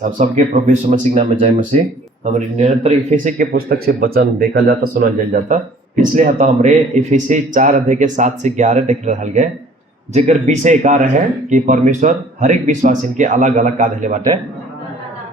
आप सबके प्रभु यीशु मसीह के नाम में जय मसीह। हमारे निरंतर इफिसी के पुस्तक से वचन देखा जाता, सुना जल जाता। पिछले हफ्ता हमरे इफिसी 4 अध्याय के 7 से 11 देख रहल गए, जेकर विषय का रहे कि परमेश्वर हर एक विश्वासी के अलग अलग का धले बाटे,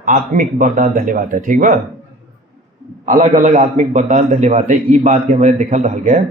आत्मिक वरदान धले बाटे। ठीक बा, अलग अलग आत्मिक वरदान धले बाटे। ई बात के हमारे देखल रहल गए।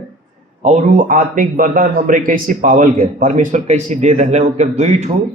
और वो आत्मिक वरदान हमरे कैसे पावल गए, परमेश्वर कैसे दे दहले, ओकर दुई ठू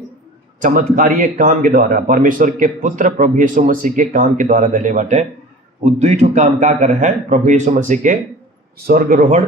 चमत्कारीय काम के द्वारा, परमेश्वर के पुत्र प्रभु यीशु मसीह के काम के द्वारा दहले बाटे। वो दुई ठू काम का कर है, प्रभु यीशु मसीह के स्वर्गरोहण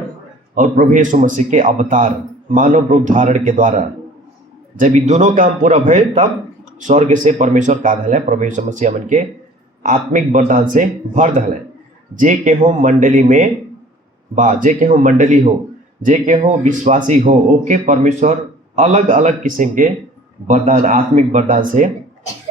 और प्रभु यीशु मसीह के अवतार मानव रूप धारण के द्वारा। जब ये दोनों काम पूरा भय, तब स्वर्ग से परमेश्वर का धले प्रभु यीशु मसीह मन के आत्मिक वरदान से भर दहले। जे के हो मंडली में बा, जे के हो मंडली हो, जे के हो विश्वासी हो, ओके परमेश्वर अलग अलग किस्म के वरदान, आत्मिक वरदान से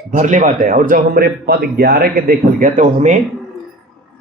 भरले बाटे। और जब हमारे पद 11 के देखल गया, तो हमें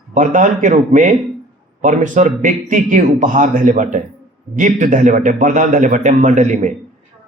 वरदान के रूप में परमेश्वर व्यक्ति के उपहार दहले बाटे, गिफ्ट दहले बाटे, वरदान दहले बाटे। मंडली में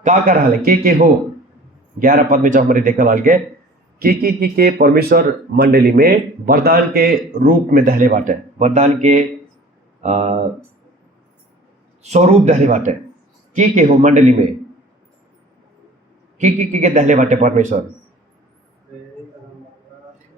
का कर रहा है के हो 11 पद में जब हमारे देखल आ गए के परमेश्वर मंडली में वरदान के रूप में दहले बाटे, वरदान के स्वरूप दहले बाटे। के हो मंडली में के दहले बाटे परमेश्वर,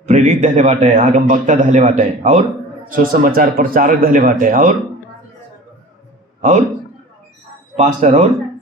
प्रेरित दहले बाटे, आगम वक्ता दहले बाटे, और सुसमाचार प्रचारक दहले बाटे, और पास्टर और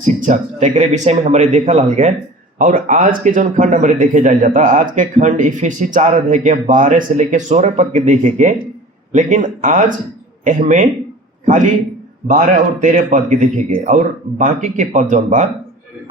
शिक्षक। तेकरे विषय में हमारे देखल आ गए। और आज के जो खंड हमारे देखे जाए जाता, आज के खंड इफिसी 4 अध्याय के 12 से लेके 16 पद के देखेंगे। लेकिन आज हमें खाली 12 और 13 पद के देखेंगे, और बाकी के पद जौन बा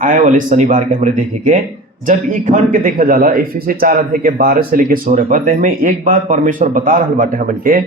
आए वाले शनिवार के हमारे देखेंगे। जब ई खंड के देखा जाला इफिसी 4 अध्याय के 12 से लेके 16 पद, हमें एक बात परमेश्वर बता रहल बाटे हमन के,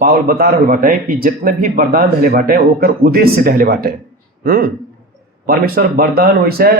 पावल बता रहल बाटे कि जितने भी वरदान धले बाटे ओकर उद्देश्य धले बाटे। परमेश्वर वरदान वैसे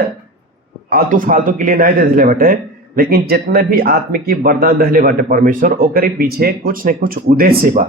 आलतू फालतू के लिए नहीं दे दिले बाटे, लेकिन जितने भी आत्मिक वरदान दहले बाटे परमेश्वर, ओकरे पीछे कुछ न कुछ उद्देश्य बा।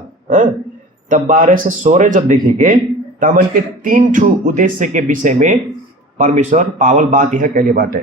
तब 12 से 16 जब देखेंगे, तब हमन के 3 ठू उद्देश्य के विषय में परमेश्वर पावल बात यह कहले बाटे।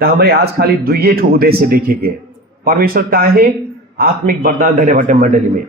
तो हमारे आज खाली 2 ठू उद्देश्य देखेंगे। परमेश्वर काहे आत्मिक वरदान दहले बाटे मंडली में,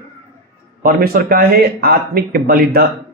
परमेश्वर काहे आत्मिक बलिदान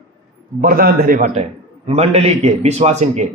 वरदान दहले बाटे मंडली के विश्वासिन के,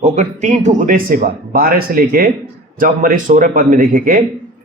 ओकर 3 ठू उद्देश्य बा 12 से लेके जब हमारे 16 पद में देखेंगे।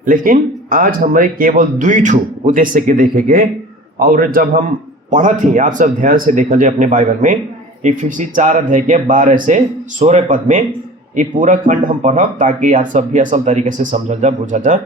लेकिन आज हमारे केवल 2 ठू उद्देश्य के देखेंगे। और जब हम पढ़त ही, आप सब ध्यान से देखल जाए अपने बाइबल में, इफिसी 4 अध्याय के 12 से 16 पद में ये पूरा खंड हम पढ़ब, ताकि आप सब भी असल तरीके से समझल जा, बुझल जा।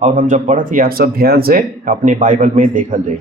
और हम जब पढ़त ही, आप सब ध्यान से अपने बाइबल में देखल जाए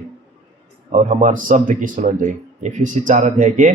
और हमारे शब्द की सुनल जाए। इफिसी 4 अध्याय के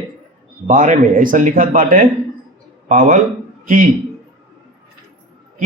12 में ऐसा लिखत बाटे पावल की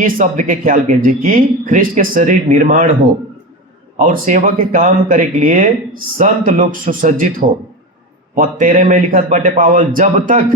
शब्द के ख्याल कीजिए कि ख्रिस्त के शरीर निर्माण हो और सेवा के काम करे के लिए संत लोग सुसज्जित हो। पद 13 में लिखत बाटे पावल, जब तक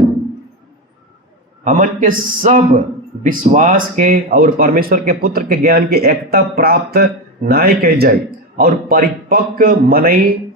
हमन के सब विश्वास के और परमेश्वर के पुत्र के ज्ञान की एकता प्राप्त नाय कह जाए और परिपक्व मनई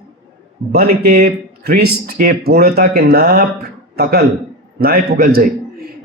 बन के ख्रिस्त के पूर्णता के नाप तकल नाय पुगल जाए।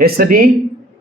ऐसे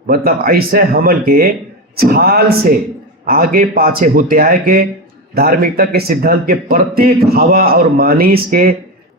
मतलब ऐसे हमन के छाल से आगे पाछे होते आए के धार्मिकता के सिद्धांत के प्रत्येक हवा और मानीस के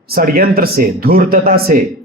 षड्यंत्र से, धूर्तता से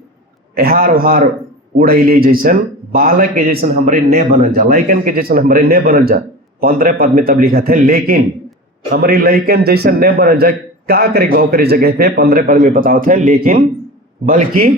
एहार ओहार उड़ैले जैसन, बालक के जैसन हमरे न बनल जा, लैकन के जैसन हमरे न बनल जा। 15 पद में तब लिखा थे, लेकिन हमारी लैकन जैसन न बनल जा। का करे गाँव करे जगह पे 15 पद में बताओ थे, लेकिन बल्कि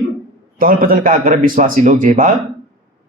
तौन पचन का करे विश्वासी लोग जेबा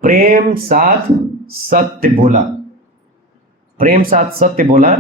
प्रेम साथ सत्य बोला, प्रेम साथ सत्य बोला,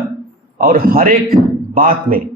और हर एक बात में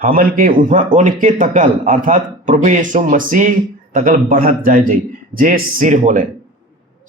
हमन के उनके तकल अर्थात प्रभु यीशु मसीह तकल बढ़त जाए जाए जे सिर होले।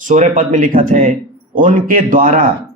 16 पद में लिखा थे, उनके द्वारा,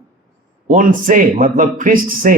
उनसे मतलब ख्रिस्त से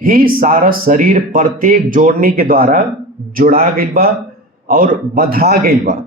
ही सारा शरीर प्रत्येक जोड़ने के द्वारा जुड़ा गई बा और बधा गई बा।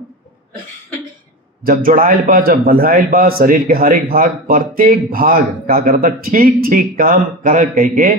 जब जुड़ाइल बा, जब बंधाइल बा, शरीर के हर एक भाग, प्रत्येक भाग का करता ठीक ठीक काम कर कह के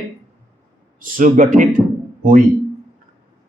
सुगठित हुई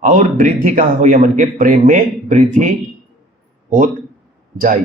और वृद्धि कहाँ हुई, मन के प्रेम में वृद्धि होत जाई।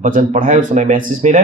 वचन पढ़ाए और सुनाए मैसेज मिले।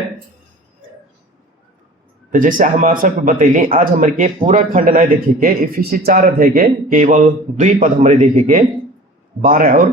तो जैसे हम आप सबको बतैली आज हमारे के पूरा खंड नहीं देखे के इफिसी 4 अध्याय के केवल 2 पद हमारे देखे के 12 और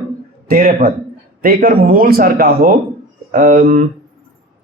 13 पद। तो एक मूल सार का हो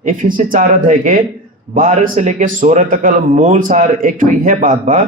इफिसी 4 अध्याय के 12 से लेके 16 तक मूल सार एक यह बात बा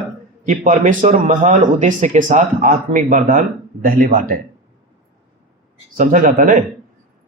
कि परमेश्वर महान उद्देश्य के साथ आत्मिक वरदान दहले बाटे। समझा जाता ना,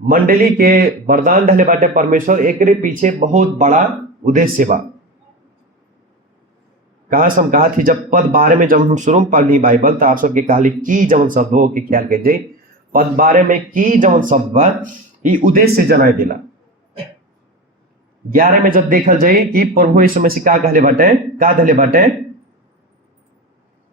मंडली के वरदान दहले बाटे परमेश्वर एक पीछे बहुत बड़ा उद्देश्य बा। कहा से हम कहा थी जब पद 12 में जब हम शुरू में पढ़ली बाइबल तो आप सबके कहली की जवन शब्द हो के ख्याल कर जाए पद 12 में की जवन शब्द बा ये उद्देश्य जनाई दिला। 11 में जब देखल जाए कि प्रभु यीशु मसीह का कहले बाटे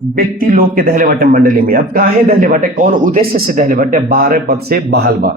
व्यक्ति लोग के दहले बाटे मंडली में। अब काहे दहले बाटे, कौन उद्देश्य से दहले बाटे, 12 पद से बहाल बा।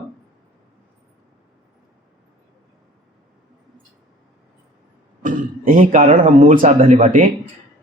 यही कारण हम मूल साथ दहले बाटे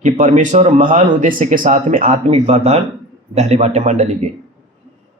कि परमेश्वर महान उद्देश्य के साथ में आत्मिक वरदान दहले बाटे मंडली के।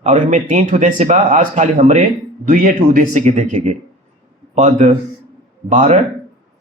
और हमें 3 उद्देश्य बा, आज खाली हमरे 2 उद्देश्य के देखेंगे पद 12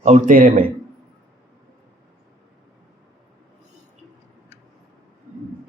और 13 में।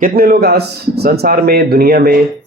कितने लोग आज संसार में दुनिया में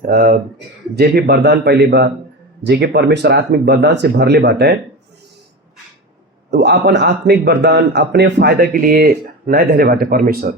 जे भी वरदान पहले बा जे के परमेश्वर आत्मिक वरदान से भरले बाटे तो अपन आत्मिक वरदान अपने फायदा के लिए नहीं धरे बाटे। परमेश्वर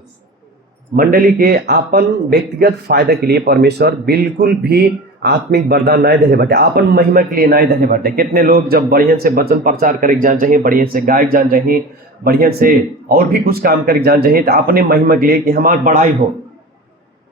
मंडली के अपन व्यक्तिगत फायदा के लिए परमेश्वर बिल्कुल भी आत्मिक वरदान नहीं धरे बाटे, अपन महिमा के लिए नहीं धरे बाटे। कितने लोग जब बढ़िया से वचन प्रचार करे जान चाहिए, बढ़िया से गायक जान चाहिए, बढ़िया से और भी कुछ काम करे जान चाहिए तो अपने महिमा के लिए कि हमार बड़ाई हो,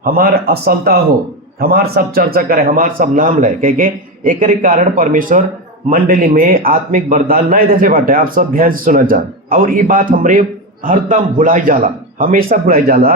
हमार असलता हो, हमार सब चर्चा करे, हमार सब नाम ले कह एक कारण परमेश्वर मंडली में आत्मिक वरदान नहीं धरे बाटे। आप सब ध्यान से सुना जा। और ये बात हमरे हरदम भुलाई जाला, हमेशा भुलाई जाला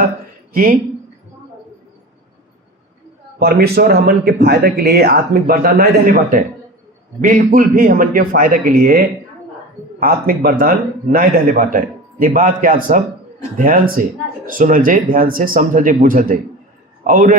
कि परमेश्वर हमन के फायदा के लिए आत्मिक वरदान नहीं धरे बाटे, बिल्कुल भी हमन के फायदा के लिए आत्मिक वरदान नहीं धरे बाटे। ये बात के आप सब ध्यान से सुनल जाए, ध्यान से समझल जाए, बुझल जाए। और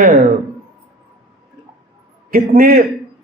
कितने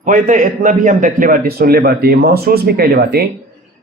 पहले इतना भी हम देखले बाटी, सुनले बाटी, महसूस भी कैले बाटी।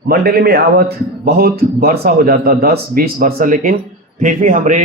मंडली में आवत बहुत वर्षा हो जाता, 10-20 वर्षा, लेकिन फिर भी हमरे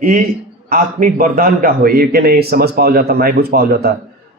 ई आत्मिक वरदान का हो ये के नहीं समझ पाओ जाता, नहीं बुझ पाओ जाता।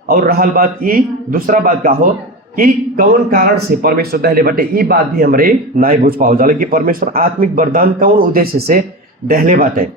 और रहल बात ई दूसरा बात का हो कि कौन कारण से परमेश्वर दहले बाटे, ई बात भी हमरे नहीं बुझ पाओ जाला कि परमेश्वर आत्मिक वरदान कौन उद्देश्य से दहले बाटे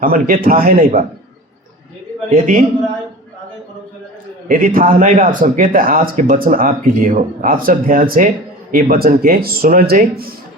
हमन के था है नहीं बा। यदि था नहीं बा आप सबके तो आज के वचन आपके लिए हो। आप सब ध्यान से ये वचन के सुनल जाए।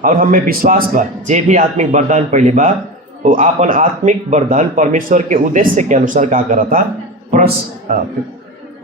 और हमें विश्वास बा जे भी आत्मिक वरदान पहले बा वो अपन आत्मिक वरदान परमेश्वर के उद्देश्य के अनुसार का करता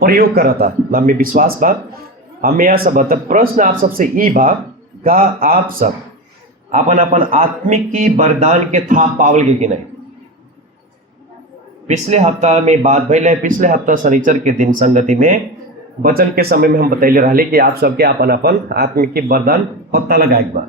प्रयोग करता। हमें विश्वास बा। हमें यह सब बता प्रश्न आप सबसे ई बा का आप सब अपन अपन आत्मिक की वरदान के था पावल के कि नहीं। पिछले हफ्ता में बात भइले, पिछले हफ्ता शनिचर के दिन संगति में वचन के समय में हम बतैले रहले कि आप सबके अपन अपन आत्मिक की वरदान पता लगाए बा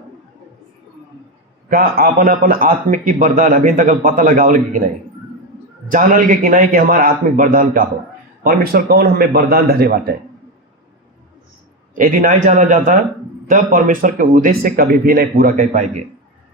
का अपन अपन आत्मिक की वरदान अभी तक पता लगावल कि नहीं, जानल के कि नहीं कि हमारा आत्मिक वरदान का हो, परमेश्वर कौन हमें वरदान धरे बाटे। यदि नहीं जाना जाता तब परमेश्वर के उद्देश्य कभी भी नहीं पूरा कर पाएंगे।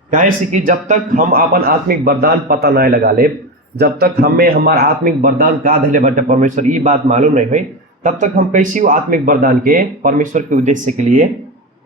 काहे से कि जब तक हम अपन आत्मिक वरदान पता नहीं लगा ले, जब तक हमें हमारा आत्मिक वरदान का धले बाटे परमेश्वर ये बात मालूम नहीं हुई, तब तक हम कैसी आत्मिक वरदान के परमेश्वर के उद्देश्य के लिए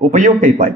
उपयोग कर पाए।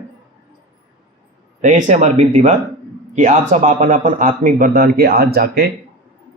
तो ऐसे हमारी विनती बा कि आप सब अपन अपन आत्मिक वरदान के आज जाके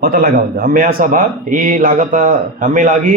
पता लगाओ। हमें यहाँ सब ये लागत हमें लागी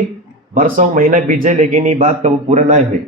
वर्षों महीना बीत जाए लेकिन ये बात कभी पूरा नहीं हुई।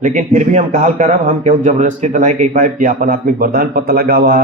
लेकिन फिर भी हम कहल करब, हम क्यों जबरदस्ती तो नहीं कह पाए कि अपन आत्मिक वरदान पता लगावा,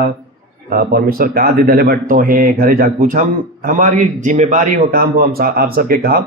परमेश्वर का दे दले बट तो है घरे जाके पूछ। हम हमारी जिम्मेवारी हो, काम हो, हम आप सबके कहा।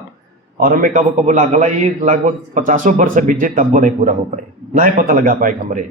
और हमें कबो कबो लागला ये लगभग 50 वर्ष बीत जाए तब वो नहीं पूरा हो पाए, नहीं पता लगा पाए हमरे।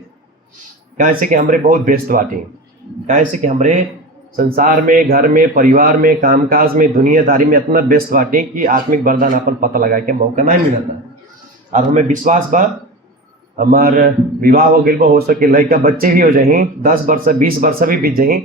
कहे से कि हमरे बहुत व्यस्त बाटे, कहे से कि हमरे संसार में, घर में, परिवार में, कामकाज में, दुनियादारी में इतना व्यस्त बाटे कि आत्मिक वरदान अपन पता लगा के मौका नहीं मिलता। और हमें विश्वास बा हमार विवाह हो गई, हो सके लड़का बच्चे भी हो जाए, 10 वर्ष 20 वर्ष भी बीत जाए,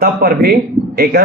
तब पर भी एक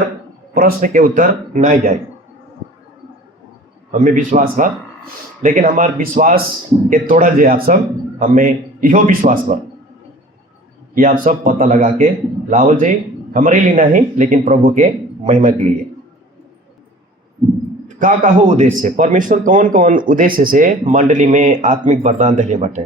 प्रश्न के उत्तर नहीं जाए। हमें विश्वास बा, लेकिन हमार विश्वास के तोड़ा जाए आप सब, हमें इहो विश्वास बा ये आप सब पता लगा के लाओ जाए, हमारे लिए नहीं लेकिन प्रभु के महिमा के लिए। का हो उद्देश्य, परमेश्वर कौन कौन उद्देश्य से मंडली में आत्मिक वरदान दिले बटे।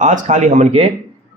आज खाली हमन के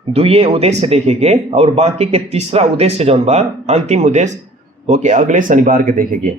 दुए उद्देश्य देखेंगे और बाकी के तीसरा उद्देश्य जौन बा अंतिम उद्देश्य ओके अगले शनिवार के देखेंगे।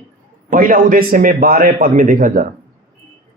पहला उद्देश्य में 12 पद में देखा जा,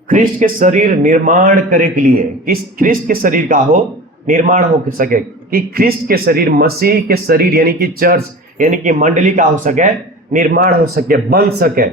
ख्रिस्ट के शरीर निर्माण करे के लिए, किस ख्रिस्ट के शरीर का हो निर्माण हो सके, कि ख्रिस्ट के शरीर मसीह के शरीर यानी कि चर्च यानी कि मंडली का हो सके, निर्माण हो सके, बन सके।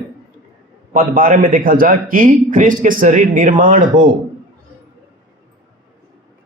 पद 12 में देखा जा कि ख्रिस्ट के शरीर निर्माण हो।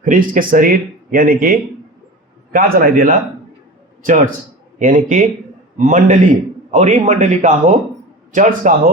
ख्रिस्ट के शरीर यानी कि का जनाई देला, चर्च यानी कि मंडली, और ये मंडली का हो, चर्च का हो,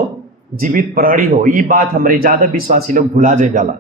जीवित प्राणी हो। ये बात हमारे ज्यादा विश्वासी लोग भुला जाए जाला,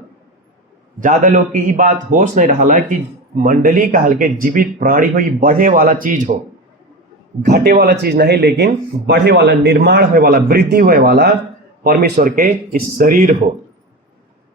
ज्यादा लोग की ये बात होश नहीं रहा कि मंडली का हल्के जीवित प्राणी हो, ये बढ़े वाला चीज हो, घटे वाला चीज नहीं लेकिन बढ़े वाला, निर्माण होने वाला, वृद्धि होने वाला परमेश्वर के इस शरीर हो।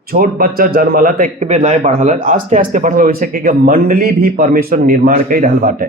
छोट बच्चा जन्मला तो एक बेर नहीं बढ़ल, आस्ते आस्ते बढ़ल, वैसे कि मंडली भी परमेश्वर निर्माण कर रहल बाटे।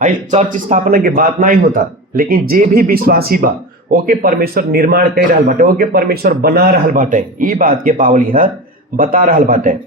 चर्च स्थापना के बात नहीं होता, लेकिन जे भी विश्वासी बा ओके परमेश्वर निर्माण कर रहल बाटे, ओके परमेश्वर बना रहल बाटे। ई बात के पावल यहाँ बता रहल बाटे।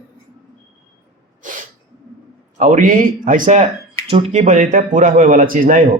और ये ऐसा चुटकी बजाते पूरा होने वाला चीज नहीं हो,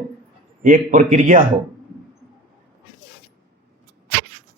एक प्रक्रिया हो,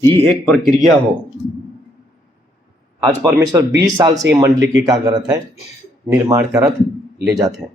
ये एक प्रक्रिया हो। आज परमेश्वर 20 साल से ये मंडली की का करत है, निर्माण करत ले जाते हैं।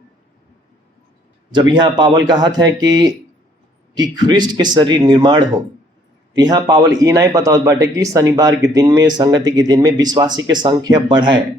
जब यहाँ पावल कहत है कि ख्रिस्ट के शरीर निर्माण हो, तो यहाँ पावल ये नहीं बतावत बाटे कि शनिवार के दिन में, संगति के दिन में विश्वासी के संख्या बढ़ाए।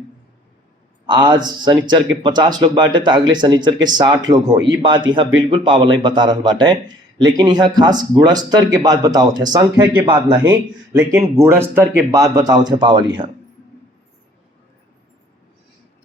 आज शनिचर के 50 लोग बाटे तो अगले शनिचर के 60 लोग हो, ये बात यहाँ बिल्कुल पावल नहीं बता रहा बाटे। लेकिन यहाँ खास गुणस्तर के बात बताओ थे, संख्या के बात नहीं लेकिन गुणस्तर के बात बताओ थे पावल। यहाँ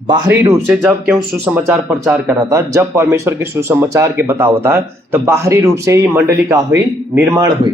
बाहरी रूप से जब क्यों सुसमाचार प्रचार करा था, जब परमेश्वर के सुसमाचार के बताओ था, तो बाहरी रूप से ही मंडली का हुई, निर्माण हुई,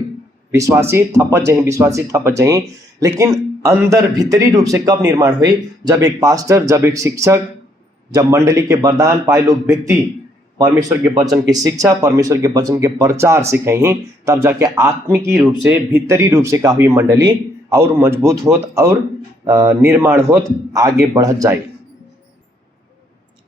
विश्वासी थपत जाए, विश्वासी थपत जाए। लेकिन अंदर भीतरी रूप से कब निर्माण हुई, जब एक पास्टर, जब एक शिक्षक, जब मंडली के वरदान पाए लोग व्यक्ति परमेश्वर के वचन की शिक्षा, परमेश्वर के वचन के प्रचार सिखाई, तब जाके आत्मिकी रूप से, भीतरी रूप से का हुई मंडली और मजबूत होत और निर्माण होत आगे बढ़त जाए।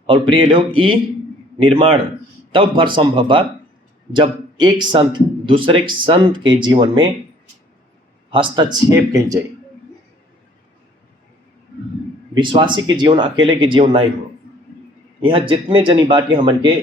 और प्रिय लोग, ये निर्माण तब भर संभव बा जब एक संत दूसरे संत के जीवन में हस्तक्षेप कल जाए। विश्वासी के जीवन अकेले के जीवन नहीं हो। यहाँ जितने जनी बाटी हमन के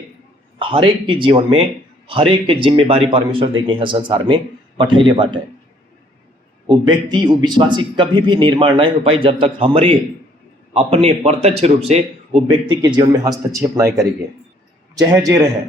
हर एक के जीवन में, हर एक के जिम्मेवारी परमेश्वर देके यहाँ संसार में पठैले बाटे। वो व्यक्ति, वो विश्वासी कभी भी निर्माण नहीं हो पाई जब तक हमारे अपने प्रत्यक्ष रूप से वो व्यक्ति के जीवन में हस्तक्षेप नहीं करेंगे, चाहे जे रहे।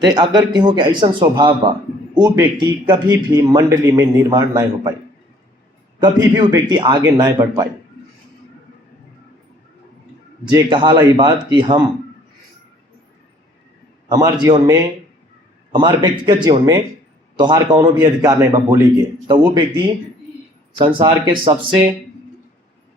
ते अगर केहू के ऐसा स्वभाव बा, वो व्यक्ति कभी भी मंडली में निर्माण नहीं हो पाई, कभी भी वो व्यक्ति आगे नहीं बढ़ पाई। जे कहाला ये बात कि हम हमारे जीवन में, हमारे व्यक्तिगत जीवन में तोहार कौनो भी अधिकार नहीं बा बोलेंगे, तो वो व्यक्ति संसार के सबसे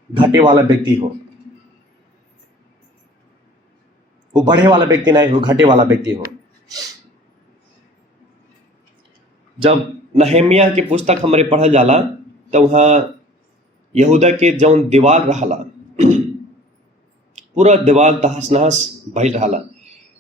घटे वाला व्यक्ति हो। वो बढ़े वाला व्यक्ति नहीं हो, घटे वाला व्यक्ति हो। जब नहमिया की पुस्तक हमारे पढ़ल जाला तो वहाँ यहूदा के जौन दीवार रहला पूरा दीवार तहस नहस भइल रहला।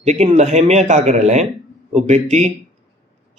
लेकिन नहमिया का करले, वो व्यक्ति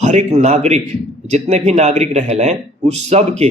हर एक नागरिक, जितने भी नागरिक रहले उस सब के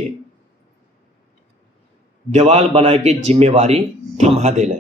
दीवार बनाए के जिम्मेवारी थमा देले।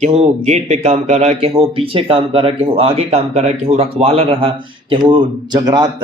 केहू गेट पे काम करा, केहू पीछे काम करा, केहू आगे काम करा, केहू रखवाला रहा, केहू जगरात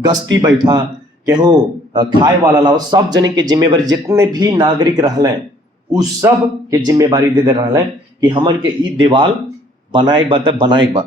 गश्ती बैठा, केहू खाए वाला लाओ, सब जने के जिम्मेवारी, जितने भी नागरिक रहले उस सब के जिम्मेवारी दे रहले कि हमन के ई दीवार बनाए बा तब बनाए बा।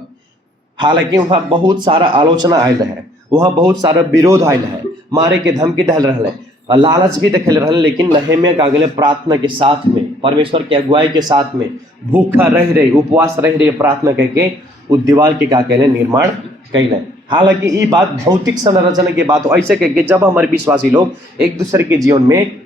हालांकि वहाँ बहुत सारा आलोचना आयल है, वहाँ बहुत सारा विरोध आयल है, मारे के धमकी दहल रहले, लालच भी देखल रहले। लेकिन नहमिया का अगले प्रार्थना के साथ में, परमेश्वर के अगुवाई के साथ में, भूखा रह रहे, उपवास रह रहे, प्रार्थना करके उस दीवार के का कहले निर्माण कैले। हालांकि ये बात भौतिक संरचना की बात हो, ऐसे करके जब हमारे विश्वासी लोग एक दूसरे के जीवन में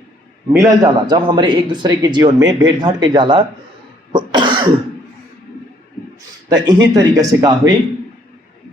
मिलल जाला, जब हमारे एक दूसरे के जीवन में भेंट घाट के जाला तो यही तरीके से का हुई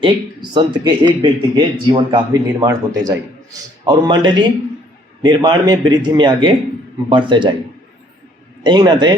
एक संत के एक व्यक्ति के जीवन का भी निर्माण होते जाए और मंडली निर्माण में वृद्धि में आगे बढ़ते जाए। यही नाते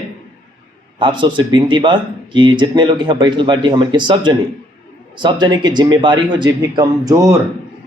आप सबसे विनती बा कि जितने लोग यहाँ बैठल बाटी हमन के सब जने के जिम्मेवारी हो, जे भी कमजोर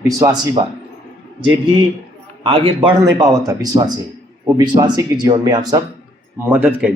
विश्वासी बा, जे भी आगे बढ़ नहीं पावता विश्वासी, वो विश्वासी के जीवन में आप सब मदद कर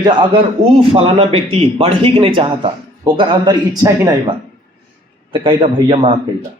जा। अगर वो फलाना व्यक्ति बढ़ ही नहीं चाहता, ओकर अंदर इच्छा ही नहीं बा, तो कह दा भैया माफ कर दा,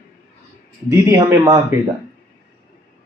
दीदी हमें माफ कर दा,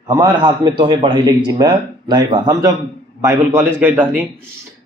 हमार हाथ में तो है बढ़ाई की जिम्मे नहीं बा। हम जब बाइबल कॉलेज गए रहली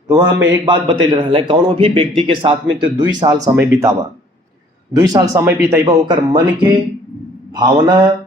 तो वहाँ हमें एक बात बतैले रहे, कौनो भी व्यक्ति के साथ में तो 2 साल समय बितावा, 2 साल समय बिताइबा, ओकर मन के भावना,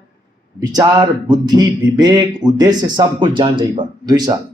विचार, बुद्धि, विवेक, उद्देश्य सब कुछ जान जाइबा। 2 साल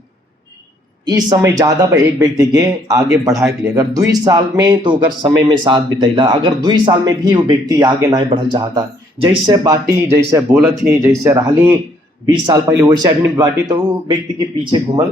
इस समय ज्यादा पर एक व्यक्ति के आगे बढ़ाए के लिए, अगर 2 साल में तो अगर समय में साथ बितैला, अगर 2 साल में भी वो व्यक्ति आगे नहीं बढ़ल चाहता, जैसे बाटी, जैसे बोलत ही, जैसे रहली 20 साल पहले वैसे अभी बाटी, तो वो व्यक्ति के पीछे घूमल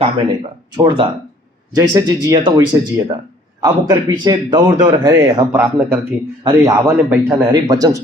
कामे नहीं बा, छोड़ दा, जैसे जिया था वैसे जिया था। अब ओकर पीछे दौड़ है, हम प्रार्थना करती, अरे आवा ने बैठा न, अरे बचन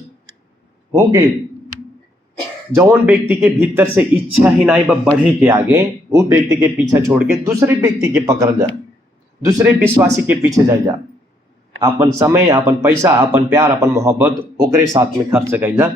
हो गए। जौन व्यक्ति के भीतर से इच्छा ही नहीं बा बढ़े के आगे, वो व्यक्ति के पीछे छोड़ के दूसरे व्यक्ति के पकड़ जा, दूसरे विश्वासी के पीछे जा। अपन समय, अपन पैसा, अपन प्यार, अपन मोहब्बत ओकरे साथ में खर्च कर जा,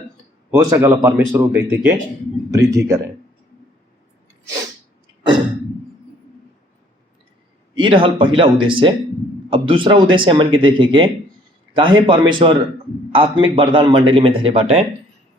हो सकल परमेश्वर व्यक्ति के वृद्धि करे। ई रहल पहला उद्देश्य। अब दूसरा उद्देश्य हमन के देखे के काहे परमेश्वर आत्मिक वरदान मंडली में धरे बाटे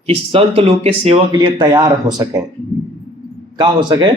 कि संत लोग के सेवा के लिए तैयार हो सके। का हो सके?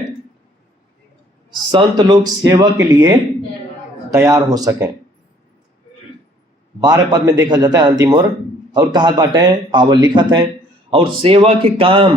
संत लोग सेवा के लिए तैयार हो सके। 12 पद में देखा जाता है अंतिम और कहा बाटे पावल लिखत है, और सेवा के काम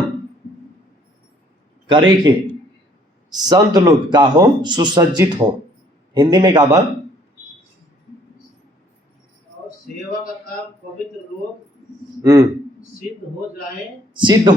करे के संत लोग का हो सुसज्जित हो। हिंदी में का बा? और सेवा का काम पवित्र लोग सिद्ध हो जाए, सेवा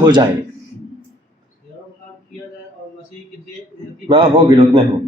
का काम किया जाए और मसीह की उन्नति हो गिलो उतने हो।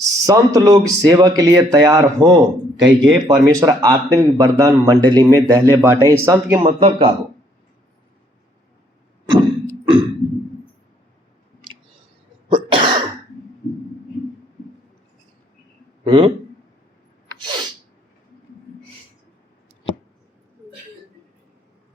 संत लोग सेवा के लिए तैयार हो कह के परमेश्वर आत्मिक वरदान मंडली में दहले बाटे। संत के मतलब का हो?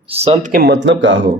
संत के मतलब का हो?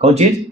कौन चीज?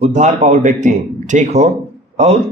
उद्धार पावल व्यक्ति, ठीक हो। और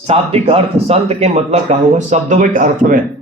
शाब्दिक अर्थ संत के मतलब का हो? शब्दविक अर्थ में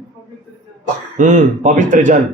पवित्र जन,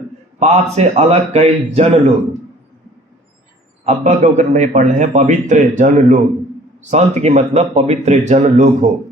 पाप से अलग कई जन लोग। अब्बा गौकर नहीं पढ़ रहे हैं, पवित्र जन लोग। संत के मतलब पवित्र जन लोग हो।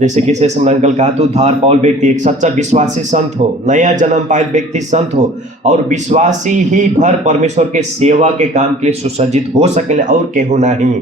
जैसे कि शेष अंकल कहा तो उद्धार पावल व्यक्ति एक सच्चा विश्वासी संत हो, नया जन्म पायल व्यक्ति संत हो, और विश्वासी ही भर परमेश्वर के सेवा के काम के लिए सुसज्जित हो सके और केहू नहीं।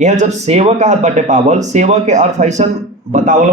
यहाँ जब सेवा का हाथ बटे पावल, सेवा के अर्थ ऐसा बतावल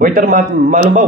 वेटर मालूम बा?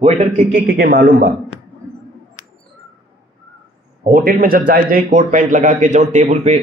वेटर के मालूम बा? होटल में जब जाए कोट पैंट लगा के जो टेबल पे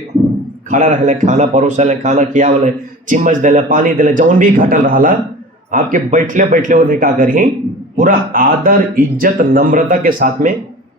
खड़ा रहले, खाना परोसले, खाना खियावले, चिम्मच देले, पानी देले, जौन भी घटल रहला, आपके बैठले उन्हें का करी पूरा आदर, इज्जत, नम्रता के साथ में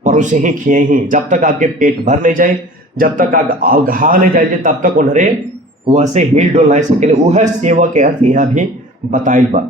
परोसे ही खिए ही, जब तक आपके पेट भर नहीं जाए, जब तक आप घा नहीं जाए, तब तक उन्हें वहां से हिल डोल नहीं सके। वह सेवा के अर्थ यहाँ भी बताइल बा।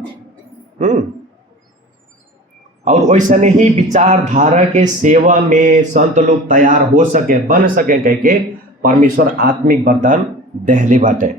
और वैसे ही विचारधारा के सेवा में संत लोग तैयार हो सके, बन सके कह के परमेश्वर आत्मिक वरदान दहले बाटे।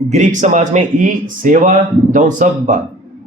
ग्रीक समाज में ई सेवा जौन सब बा,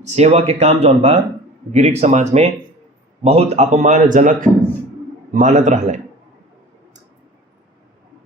सेवा के काम जौन बा, ग्रीक समाज में बहुत अपमानजनक मानत रहले।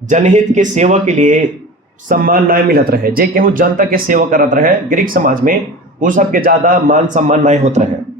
जनहित के सेवा के लिए सम्मान नहीं मिलत रहे। जे केहू जनता के सेवा करत रहे ग्रीक समाज में, वो सबके ज्यादा मान सम्मान नहीं होत रहे।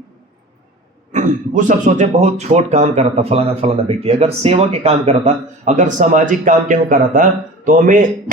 वो सब सोचे बहुत छोट काम करता फलाना व्यक्ति, अगर सेवा के काम करता, अगर सामाजिक काम केहू करता, तो हमें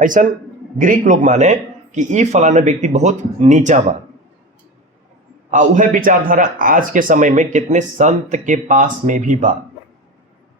ऐसा ग्रीक लोग माने कि ई फलाना व्यक्ति बहुत नीचा बा। और वह विचारधारा आज के समय में कितने संत के पास में भी बा,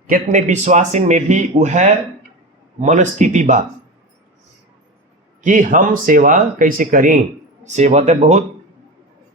कितने विश्वासी में भी वह मनस्थिति बा कि हम सेवा कैसे करें। सेवा तो बहुत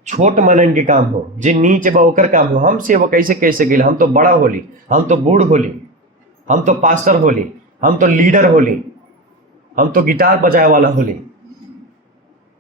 छोट मनन के काम हो, जे नीचे बा ओकर काम हो। हम सेवा कैसे गिल, हम तो बड़ा होली, हम तो बूढ़ होली, हम तो पास्टर होली, हम तो लीडर होली, हम तो गिटार बजाए वाला होली,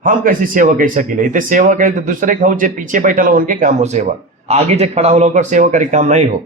हम कैसे सेवा कैसे गिले। तो सेवा करे तो दूसरे खाओ, जे पीछे बैठल हो उनके काम हो सेवा, आगे जे खड़ा होला ओकर सेवा करे काम नहीं हो।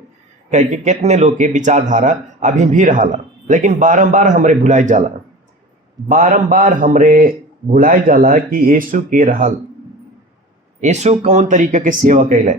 कह कि कितने लोग के विचारधारा अभी भी रहा, लेकिन बारंबार हमरे भुलाई जाला, बारंबार हमरे भुलाई जाला कि यीशु के रहल, यीशु कौन तरीके के सेवा कैले।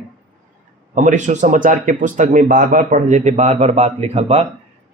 हमारे सुसमाचार के पुस्तक में बार बार पढ़ जाते, बार बार बात लिखल बा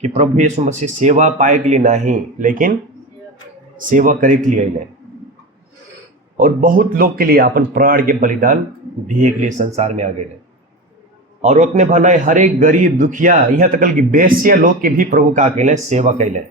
कि प्रभु यीशु मसीह सेवा पाए के लिए नहीं, लेकिन सेवा करे के लिए अइले, और बहुत लोग के लिए अपन प्राण के बलिदान दिए के लिए संसार में आ गए। और उतने बनाए हर एक गरीब दुखिया, यहाँ तक कि बेसिया लोग के भी प्रभु का अकेले सेवा कैले।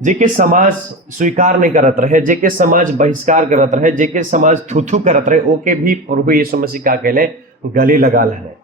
जेके समाज स्वीकार नहीं करत रहे, जेके समाज बहिष्कार करत रहे, जेके समाज थूथू करत रहे, ओके भी प्रभु यीशु मसीह का अकेले गले लगा है।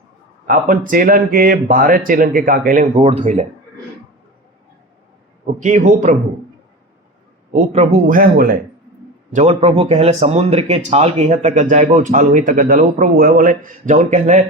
अपन चेलन के 12 चेलन के का अकेले गोड़ धोइले। की हो प्रभु, वो प्रभु वह होले जवन प्रभु कहले समुद्र के छाल के यहाँ तक जाएगा, छाल वहीं तक जल, वो प्रभु वह बोले जवन कहले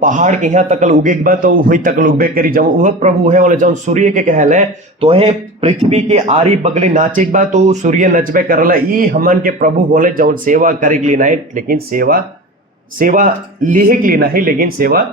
पहाड़ के यहाँ तक उगेबा तो वहीं तक उगबे करी, जब वह प्रभु वह बोले जवन सूर्य के कहले तो पृथ्वी के आरी बगले नाचेबा तो सूर्य नचबे करला। ई हमन के प्रभु बोले जवन सेवा करे के लिए नहीं, लेकिन सेवा लिहे के लिए नहीं, लेकिन सेवा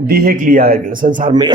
दिहे के लिए आए संसार में।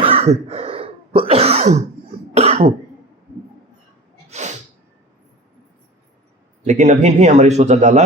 लेकिन अभी भी हमारी सोचा डाला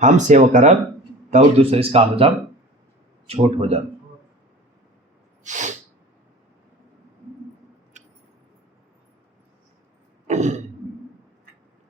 हम सेवा करब तब दूसरे से का हो जाब, छोट हो जाब।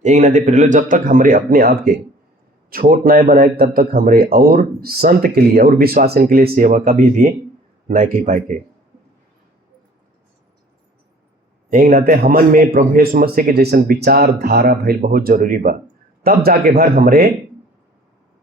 एक नदी प्रिय, जब तक हमारे अपने आप के छोट नहीं बनाए तब तक हमारे और संत के लिए और विश्वासन के लिए सेवा कभी भी नहीं कर पाए के। एक नाते हमन में प्रभु यीशु मसीह के जैसन विचारधारा भइल बहुत जरूरी बा, तब जाके भर हमरे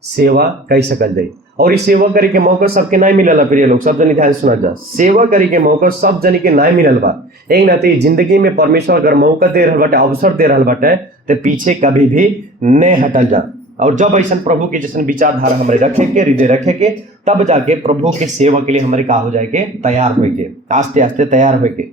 सेवा कर सकल जाई। और इस सेवा करे के मौका सबके नहीं मिलल। प्रिय लोग, सब जने ध्यान सुना जा, सेवा करे के मौका सब जने के नहीं मिलल बा। एक नाते जिंदगी में परमेश्वर अगर मौका दे रहल बाटे, अवसर दे रहल बाटे, तो पीछे कभी भी नहीं हटल जा। और जब ऐसा प्रभु के जैसन विचारधारा हमारे रखे के, हृदय रखे के, तब जाके प्रभु के सेवा के लिए हमारे का हो जाए के तैयार हो के, आस्ते आस्ते तैयार हो के।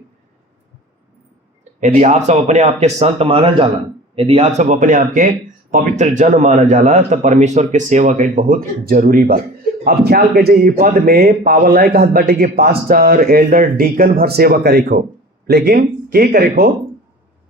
यदि आप सब अपने आप के संत मानल जाला, यदि आप सब अपने आप के पवित्र जन मानल जाला, तो परमेश्वर के सेवा के बहुत जरूरी बात। अब ख्याल कीजिए, ये पद में पावल नहीं कहत बाटे कि पास्टर, एल्डर, डीकन भर सेवा करे को, लेकिन के करे को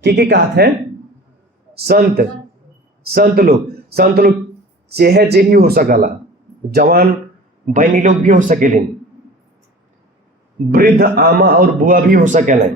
के कहत है संत लोग चेहे ही हो सकला, जवान बहनी लोग भी हो सकेलिन, वृद्ध आमा और बुआ भी हो सकेले,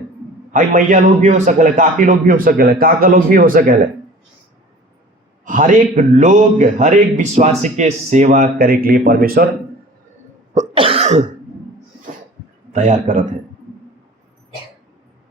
आई मैया लोग भी हो सकेले, काकी लोग भी हो सकेले, काका लोग भी हो सकेले। हर एक लोग, हर एक विश्वासी के सेवा करे के लिए परमेश्वर तैयार करत है।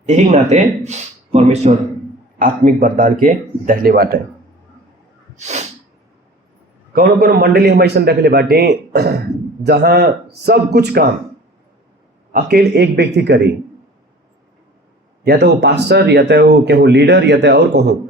एक नाते परमेश्वर आत्मिक वरदान के दहले बाटे। कौन मंडली हम ऐसा देखले बाटे जहां सब कुछ काम अकेले एक व्यक्ति करी, या तो वो पास्टर, या तो वो केहू लीडर, या तो और कहूँ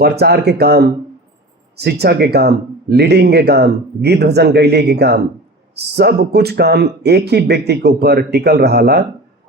प्रचार के काम, शिक्षा के काम, लीडिंग के काम, गीत भजन गैले के काम, सब कुछ काम एक ही व्यक्ति के ऊपर टिकल रहा।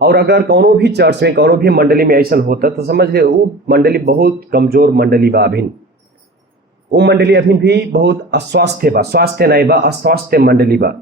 और अगर कोनो भी चर्च में, कोनो भी मंडली में ऐसा होता तो समझ ले वो मंडली बहुत कमजोर मंडली बा। अभिन वो मंडली अभी भी बहुत अस्वस्थ बा, स्वास्थ्य नहीं बा, अस्वस्थ मंडली बा।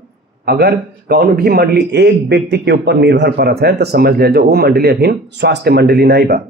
अगर कौन भी मंडली एक व्यक्ति के ऊपर निर्भर करत है तो समझ ले जो वो मंडली अभी स्वास्थ्य मंडली नहीं बा।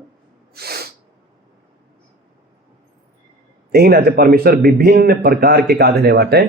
यही नाते परमेश्वर विभिन्न प्रकार के का धले बाटे,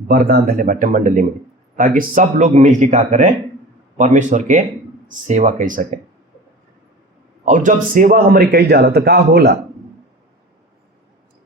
वरदान धले बाटे मंडली में, ताकि सब लोग मिलकर का करें, परमेश्वर के सेवा कर सके। और जब सेवा हमारी कही जाला तो का होला,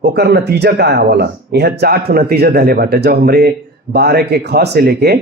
ओकर नतीजा का आवाला। यहाँ 4 नतीजा धले बाटे। जब हमारे 12 के ख से लेके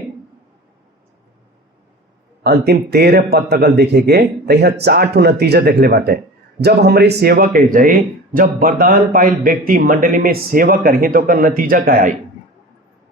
अंतिम 13 पद तक देखे के तो यहाँ 4 नतीजा देखले बाटे। जब हमारी सेवा कही जाए, जब वरदान पाइल व्यक्ति मंडली में सेवा करिए तो ओकर नतीजा क्या आई?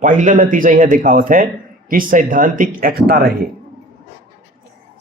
पहला नतीजा यह दिखावत है कि सैद्धांतिक एकता रही।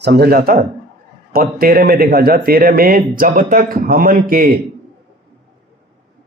समझल जाता? पद 13 में देखा जा, 13 में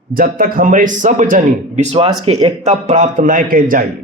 जब तक हमारे सब जनी विश्वास के एकता प्राप्त ना कल जाए,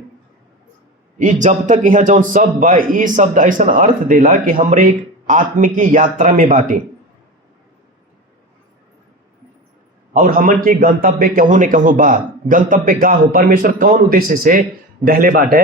ई जब तक यहाँ जौन शब्द बा, ई शब्द ऐसा अर्थ देला कि हमरे एक आत्मिक यात्रा में बाटे और हमन की गंतव्य कहूं न कहूं बा। गंतव्य का हो? परमेश्वर कौन उद्देश्य से दहले बाटे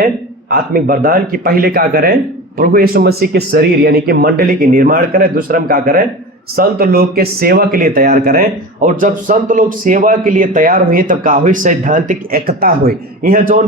आत्मिक वरदान की? पहले क्या करें? प्रभु यीशु मसीह के शरीर यानी कि मंडली के निर्माण करें। दूसरा में क्या करें? संत लोग के सेवा के लिए तैयार करें। और जब संत लोग सेवा के लिए तैयार हुए तब क्या हुई? सैद्धांतिक एकता हुई। यह जो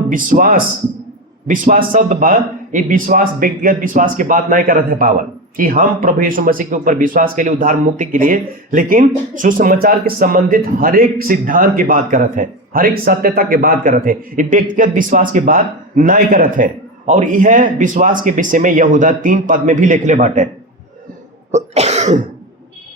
विश्वास शब्द बा, ये विश्वास व्यक्तिगत विश्वास की बात नहीं करते हैं पावल कि हम प्रभु यीशु मसीह के ऊपर विश्वास के लिए, उद्धार मुक्ति के लिए, लेकिन सुसमाचार के संबंधित हर एक सिद्धांत की बात करते हैं, हर एक सत्यता की बात करते हैं। ये व्यक्तिगत विश्वास की बात नहीं करते हैं। और यह विश्वास के विषय में यहूदा 3 पद में भी लिखले बाटे,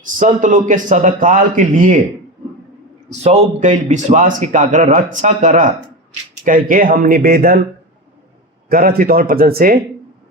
संत लोग के सदाकाल के लिए सौंप गई विश्वास की का कर रक्षा करा कह के हम निवेदन करत ही तौर पचन से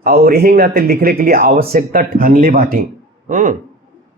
और यही नाते लिखने के लिए आवश्यकता ठानले बाटी।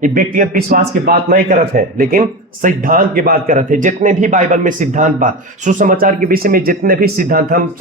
ये व्यक्तिगत विश्वास की बात नहीं करत है, लेकिन सिद्धांत की बात करत है। जितने भी बाइबल में सिद्धांत बा, सुसमाचार के विषय में जितने भी सिद्धांत, हम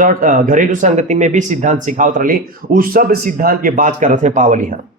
घरेलू संगति में भी सिद्धांत सिखावत रही, उस सब सिद्धांत की बात करत है पावल यहाँ।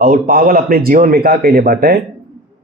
और पावल अपने जीवन में क्या कहले बाटे?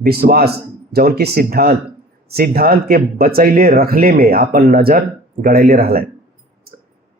विश्वास जौन की सिद्धांत के बचैले रखले में अपन नजर गड़ैले रहले।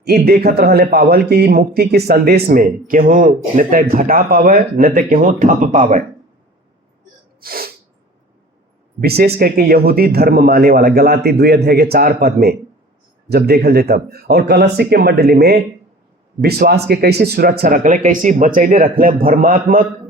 ई देखत रहले पावल की मुक्ति के संदेश में केहू न ते घटा पावे न ते केहू थप पावे। विशेष करके यहूदी धर्म माने वाला गलाती 2:4 पद में जब देखल जाए तब, और कलसी के मंडली में विश्वास के कैसी सुरक्षा रखले, कैसी बचैले रखले? भ्रमात्मक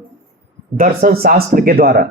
दर्शन शास्त्र के द्वारा।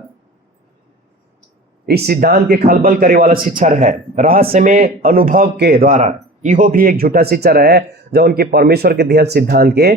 इस सिद्धांत के खलबल करे वाला शिक्षा है रहस्यमय अनुभव के द्वारा। इहो भी एक झूठा शिक्षा है जो उनके परमेश्वर के दिहल सिद्धांत के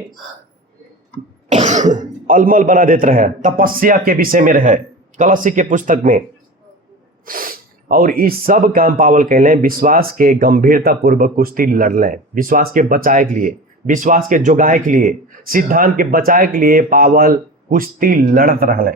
अलमल बना देते रहे। तपस्या के विषय में रहे कलसी के पुस्तक में। और इस सब काम पावल कहले विश्वास के गंभीरता पूर्वक कुश्ती लड़ले, विश्वास के बचाए के लिए, विश्वास के जोगाए के लिए, सिद्धांत के बचाए के लिए पावल कुश्ती लड़त रहले।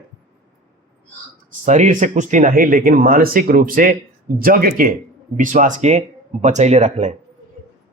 शरीर से कुश्ती नहीं, लेकिन मानसिक रूप से जग के विश्वास के बचैले रखले।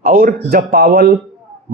और जब पावल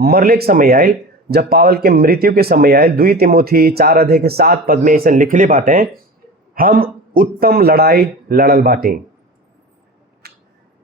मरले के समय आयल, जब पावल के मृत्यु के समय आयल, 2 तिमोथी 4:7 पद में ऐसा लिखले बाटे, हम उत्तम लड़ाई लड़ल बाटे।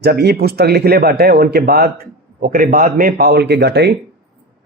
जब ये पुस्तक लिखले बाटे उनके बाद ओकरे बाद में पावल के गटई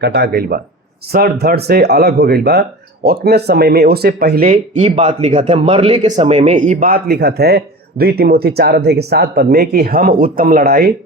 कटा गई बा, सर धड़ से अलग हो गई बा। उतने समय में उसे पहले ये बात लिखा था, मरले के समय में ये बात लिखा था 2 तिमोथी 4:7 पद में कि हम उत्तम लड़ाई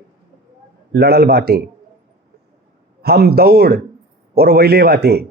लड़ल बाटी, हम दौड़ और वैले बाटी।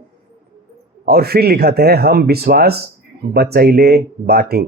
और फिर लिखा था हम विश्वास बचैले बाटी।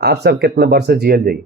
आप सब कितना वर्ष जियल जाई,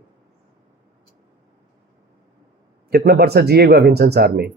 कितना वर्ष जिएगा अभी संसार में?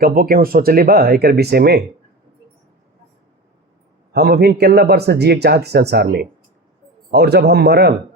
कबो केहू सोचले बा एक विषय में? हम अभी कितना वर्ष जिए चाहती संसार में, और जब हम मरब,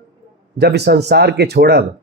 जब इस संसार के छोड़ब,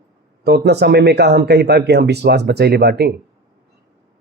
तो उतना समय में का हम कही पाए कि हम विश्वास बचैले बाटी?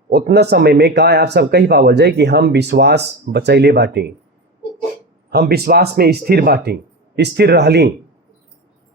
उतना समय में का आप सब कही पावल जाए कि हम विश्वास बचैले बाटी, हम विश्वास में स्थिर बाटी, स्थिर रहली,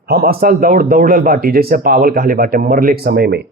हम असल दौड़ दौड़ल बाटी, जैसे पावल कहले बाटे मरले के समय में।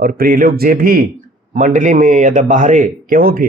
और प्रिय लोग, जे भी मंडली में या बाहरे क्यों भी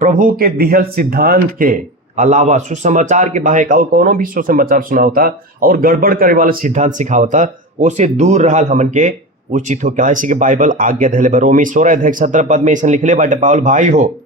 प्रभु के दिहल सिद्धांत के अलावा सुसमाचार के बाहर और कोनो भी सुसमाचार सुनावता और गड़बड़ करे वाला सिद्धांत सिखावता, उसे दूर रहल हमन के उचित हो। क्या के बाइबल आज्ञा धैले बा, रोमी 16:17 पद में ऐसा लिखले बाटे, पावल भाई हो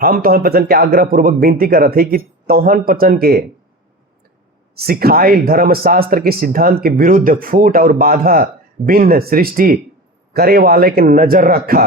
हम तोहन पचन के आग्रह पूर्वक विनती करत है कि तोहन पचन के सिखाइल धर्मशास्त्र के सिद्धांत के विरुद्ध फूट और बाधा भिन्न सृष्टि करे वाले के नजर रखा,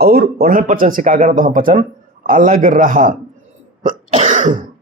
और उन्हें पचन से का करा तो हम पचन अलग रहा।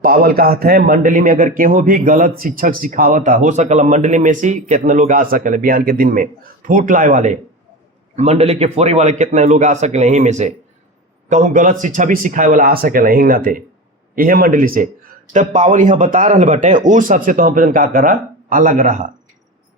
पावल कहते हैं मंडली में अगर केहू भी गलत शिक्षक सिखावता हो सकल मंडली में से कितने लोग आ सकले बिहान के दिन में फूट लाए वाले मंडली के फोरे वाले कितने लोग आ सकले यहीं में से कहूँ गलत शिक्षा भी सिखाए वाला आ सकेला हिंग नाते यह मंडली से तब पावल यहाँ बता रहा बटे उ सबसे तो हम का करा अलग रहा।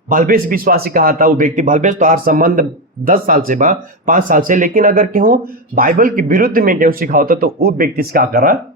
भलबेश विश्वासी कहा था वो व्यक्ति भलबेश तो हर संबंध 10 साल से बा 5 साल से, लेकिन अगर केहू बाइबल के विरुद्ध में केहू सिखावता तो वो व्यक्ति से क्या करा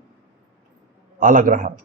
अलग रहा।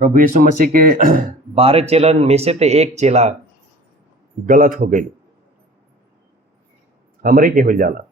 प्रभु यीशु मसीह के 12 चेलन में से तो एक चेला गलत हो गई हमरे के हो जाला।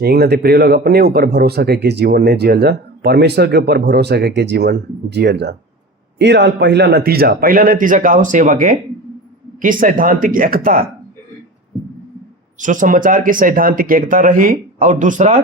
यही ना प्रिय लोग अपने ऊपर भरोसा करके जीवन नहीं जियल जा, परमेश्वर के ऊपर भरोसा करके जीवन जियल जा। ई रहा पहला नतीजा का हो सेवा के कि सैद्धांतिक एकता, सुसमाचार की सैद्धांतिक एकता रही। और दूसरा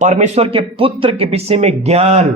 परमेश्वर के पुत्र के विषय में ज्ञान।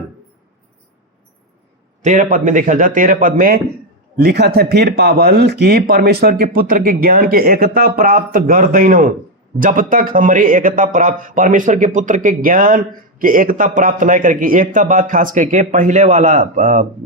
13 पद में देखा जा, 13 पद में लिखा था फिर पावल कि परमेश्वर के पुत्र के ज्ञान के एकता प्राप्त कर देनो। जब तक हमारे एकता प्राप्त परमेश्वर के पुत्र के ज्ञान के एकता प्राप्त नहीं करके, एकता बात खास करके पहले वाला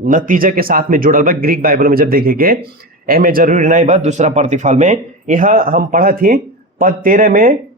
नतीजे के साथ में जुड़ल बा ग्रीक बाइबल में जब देखेंगे एमे जरूरी नहीं बा दूसरा प्रतिफल में। यहाँ हम पढ़ा थी पद 13 में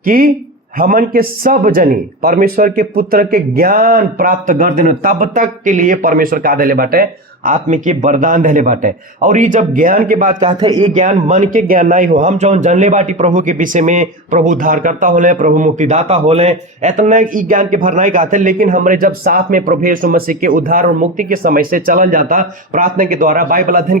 कि हमन के सब जनी परमेश्वर के पुत्र के ज्ञान प्राप्त कर देनो, तब तक के लिए परमेश्वर का देले बाटे आत्मिक के वरदान देले बाटे। और ये जब ज्ञान के बात कहते हैं ये ज्ञान मन के ज्ञान नहीं हो, हम जो जानले बाटी प्रभु के विषय में, प्रभु उद्धारकर्ता होले, प्रभु मुक्तिदाता होले, इतना ई ज्ञान के भर नहीं कहते। लेकिन हमारे जब साथ में प्रभु यीशु मसीह के उद्धार और मुक्ति के समय से चलल जाता, प्रार्थना के द्वारा, बाइबल अध्ययन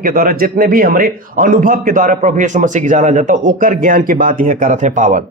के द्वारा, जितने भी हमारे अनुभव के द्वारा प्रभु यीशु मसीह की जाना जाता, ओकर ज्ञान की बात यह करत है पावल।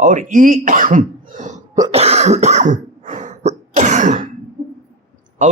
और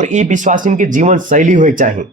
ई विश्वासी के जीवन शैली हो चाहिए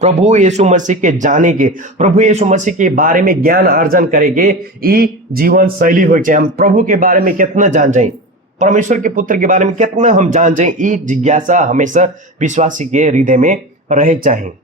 प्रभु यीशु मसीह के जाने के, प्रभु यीशु मसीह के बारे में ज्ञान अर्जन करेंगे, ई जीवन शैली हो चाहिए। हम प्रभु के बारे में कितना जान जाए, परमेश्वर के पुत्र के बारे में कितना हम जान जाए, ई जिज्ञासा हमेशा विश्वासी के हृदय में रहे चाहिए।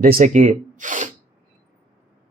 जैसे कि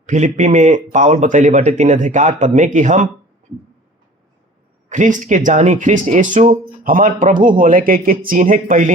फिलिप्पी में पावल बतैले बाटे 3 पद में कि हम ख्रिस्ट के जानी, ख्रिस्ट यीशु हमार प्रभु होले के चिन्हे पहले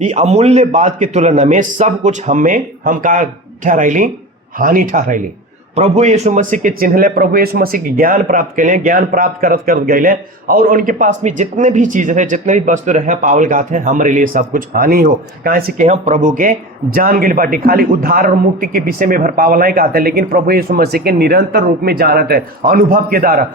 ये अमूल्य बात के तुलना में सब कुछ हम का ठहराइली हानि ठहराइली। प्रभु यीशु मसीह के चिन्हले, प्रभु यीशु मसीह के ज्ञान प्राप्त कैले, ज्ञान प्राप्त करत गए, और उनके पास में जितने भी चीज है, जितने भी वस्तु रहे, पावल कहते हैं हमारे लिए सब कुछ हानि हो, कहे से कि हम प्रभु के जान गए बाटी। खाली उद्धार और मुक्ति के विषय में भर पावल नहीं कहते, लेकिन प्रभु यीशु मसीह के निरंतर रूप में जानते हैं अनुभव के द्वारा,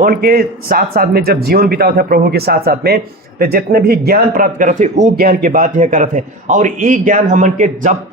उनके साथ साथ में जब जीवन बिताओ था प्रभु के साथ साथ में, तो जितने भी ज्ञान प्राप्त करते वो ज्ञान की बात यह करते हैं। और ये ज्ञान हमन के तब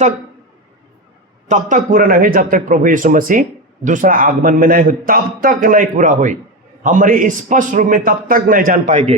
तक पूरा नहीं हुई जब तक प्रभु यीशु मसीह दूसरा आगमन में नहीं हो, तब तक नहीं पूरा हुई। हमारे स्पष्ट रूप में तब तक नहीं जान पाएंगे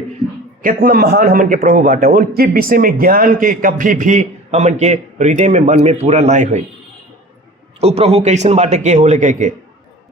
कितना महान हमन के प्रभु बाटे, उनके विषय में ज्ञान के कभी भी हमन के हृदय में, मन में पूरा नहीं हुई। वो प्रभु कैसन बाटे के होले कह के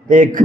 एक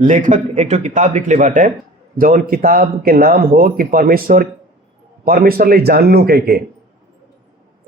लेखक एक तो किताब लिख ले बाटे, जो उन किताब के नाम हो कि परमेश्वर ले जानू कह के।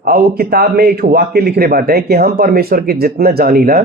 और वो किताब में एक वाक्य लिख रहे बाटे कि हम परमेश्वर के जितना जानीला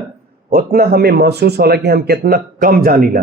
उतना हमें महसूस होला कि हम कितना कम जानीला।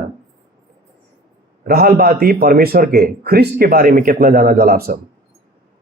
रहल बात ही परमेश्वर के ख्रिस्ट के बारे में कितना जाना जाला, आप सब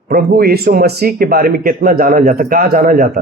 प्रभु यीशु मसीह के बारे में कितना जाना जाता, कहा जाना जाता,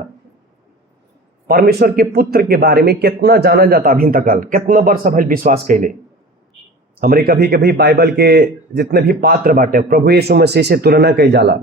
परमेश्वर के पुत्र के बारे में कितना जाना जाता, अभी तक कितना वर्ष भल विश्वास कैले। हमरे कभी कभी बाइबल के जितने भी पात्र बाटे प्रभु यीशु मसीह से तुलना कई जाला,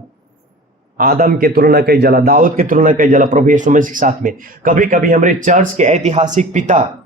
आदम के तुलना कई जाला, दाऊद के तुलना कई जाला प्रभु यीशु मसीह के साथ में। कभी कभी हमारे चर्च के ऐतिहासिक पिता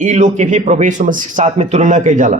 ई लोग के भी प्रभु यीशु मसीह के साथ में तुलना कई जाला।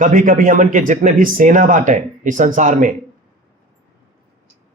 कभी कभी हमन के जितने भी सेना बाटे इस संसार में,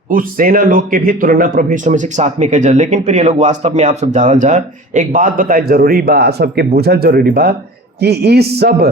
उस सेना लोग के भी तुलना प्रभु यीशु मसीह के साथ में कई जाला। लेकिन फिर ये लोग वास्तव में आप सब जानल जा, एक बात बताए जरूरी बा, सबके बूझल जरूरी बा कि ई सब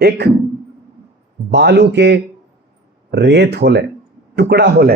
एक बालू के रेत होले, टुकड़ा होले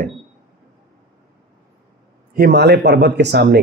हिमालय पर्वत के सामने।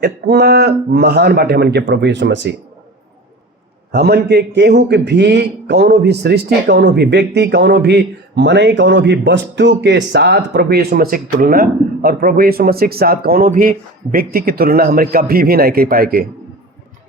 इतना महान बाटे हमन के प्रभु यीशु मसीह। हमन के केहू के भी कौनो भी सृष्टि, कौनो भी व्यक्ति, कौनो भी मनई, कौनो भी वस्तु के साथ प्रभु यीशु मसीह की तुलना और प्रभु यीशु मसीह के साथ कौनो भी व्यक्ति की तुलना हमारे कभी भी नहीं कर पाएंगे।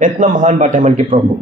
इतना महान बात है हमन के प्रभु।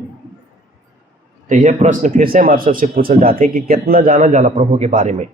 तो यह प्रश्न फिर से हम आप सबसे पूछल जाते हैं कि कितना जाना जाला प्रभु के बारे में,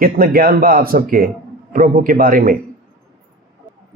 कितना ज्ञान बा आप सबके प्रभु के बारे में।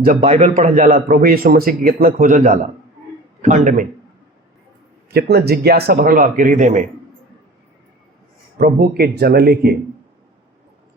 जब बाइबल पढ़ल जाला प्रभु यीशु मसीह के कितना खोजल जाला खंड में, कितना जिज्ञासा भरल आपके हृदय में प्रभु के जनले के।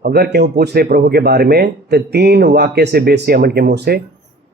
अगर केहू पूछ रहे प्रभु के बारे में तो 3 वाक्य से बेसी हमन के मुंह से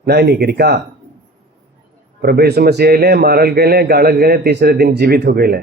नहीं निकली का। प्रभु यीशु मसीह अइले, मारल गए, गाड़ल गए, तीसरे दिन जीवित हो गए।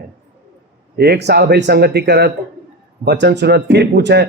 1 साल भइल संगति करत, वचन सुनत, फिर पूछे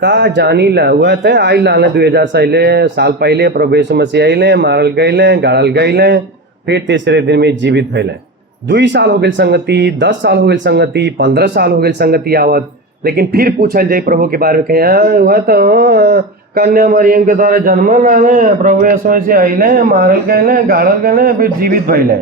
का जानी ला हुआ थे आई लाने 2000 साल पहले प्रभु यीशु मसीह अइले, मारल गए, गाड़ल गए, फिर तीसरे दिन में जीवित भइले। 2 साल हो गए संगति, 10 साल हो गए संगति, 15 साल हो गए संगति आवत, लेकिन फिर पूछल जाए प्रभु के बारे में कहे हुआ तो कन्या मरियम के द्वारा जन्म लाने, प्रभु यीशु मसीह अइले, मारल गए, गाड़ल गए, फिर जीवित भइले।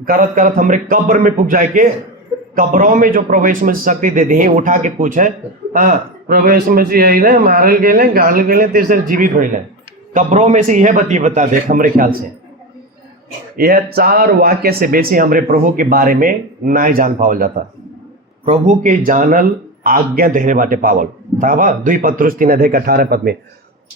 करत करत हमरे कब्र में पुग जाए के, कब्रों में जो प्रभु यीशु मसीह शक्ति दे दी उठा के पूछे, हाँ प्रभु यीशु मसीह अइले, मारल गए, गाड़ल गए, तीसरे जीवित भइले। कब्रों में से यह बता दे हमरे ख्याल से यह 4 वाक्य से बेसी हमरे प्रभु के बारे में नहीं जान पावल जाता। प्रभु के जानल आज्ञा देने बाटे पावल था 2 पत्रुस 3:18 में।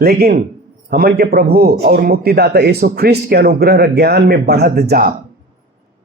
लेकिन हमन के प्रभु और मुक्तिदाता यीशु ख्रिस्ट के अनुग्रह और ज्ञान में बढ़त जा।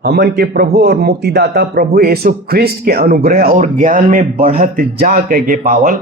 हमन के प्रभु और मुक्तिदाता प्रभु यीशु ख्रिस्ट के अनुग्रह और ज्ञान में बढ़त जा कह के पावल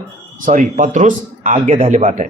पत्रुस आज्ञा देले बाटे।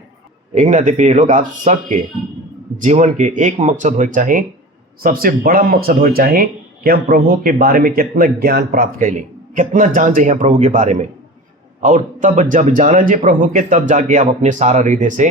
एक नाते प्रिय लोग, आप सबके जीवन के एक मकसद हो चाहिए, सबसे बड़ा मकसद हो चाहिए कि हम प्रभु के बारे में कितना ज्ञान प्राप्त कैली, कितना जान चाहिए प्रभु के बारे में। और तब जब जाना जी प्रभु के, तब जाके आप अपने सारा हृदय से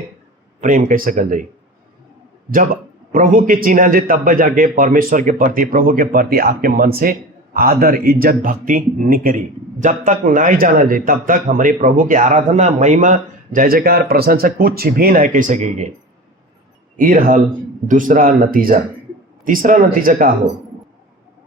प्रेम कर सकल जाइए। जब प्रभु के चिन्ह जे तब जाके परमेश्वर के प्रति, प्रभु के प्रति आपके मन से आदर, इज्जत, भक्ति निकली। जब तक नहीं जाना जाए तब तक हमारे प्रभु की आराधना, महिमा, जय जयकार, प्रशंसा कुछ भी नहीं कह सकेंगे। ये रहल दूसरा नतीजा। तीसरा नतीजा का हो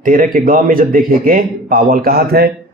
13 के गांव में जब देखे के पावल कहत है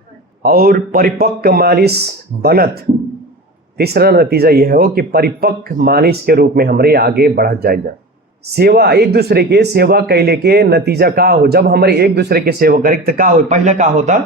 और परिपक्व मानिस बनत। तीसरा नतीजा यह हो कि परिपक्व मानिस के रूप में हमारे आगे बढ़त जाएगा। सेवा, एक दूसरे के सेवा कैले के नतीजा का हो, जब हमारे एक दूसरे के सेवा करें तो का हो। पहला का होता,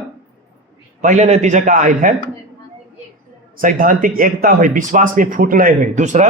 पहला नतीजा का आयल है सैद्धांतिक एकता हो, विश्वास में फूट नहीं हुई। दूसरा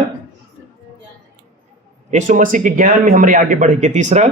यीशु मसीह के ज्ञान में हमारे आगे बढ़े के। तीसरा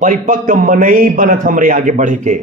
परिपक्व मनई बनत हमारे आगे बढ़े के।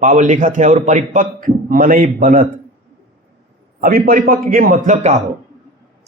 पावल लिखा थे और परिपक्व मनई बनत। अभी परिपक्व के मतलब का हो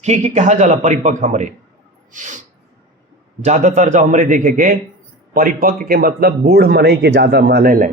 कि कहा जाला परिपक्व हमारे, ज्यादातर जब हमारे देखे के परिपक्व के मतलब बूढ़ मनई के ज्यादा माने ले,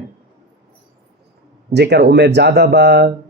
जेकर उम्र ज्यादा बा,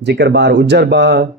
जेकर बार उज्जर बा,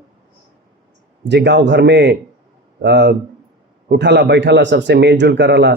जे गांव घर में उठाला बैठाला सबसे मेलजुल करला,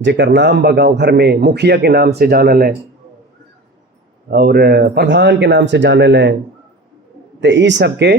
जेकर नाम बा गांव घर में मुखिया के नाम से जानल है और प्रधान के नाम से जानल है। तो इस सब के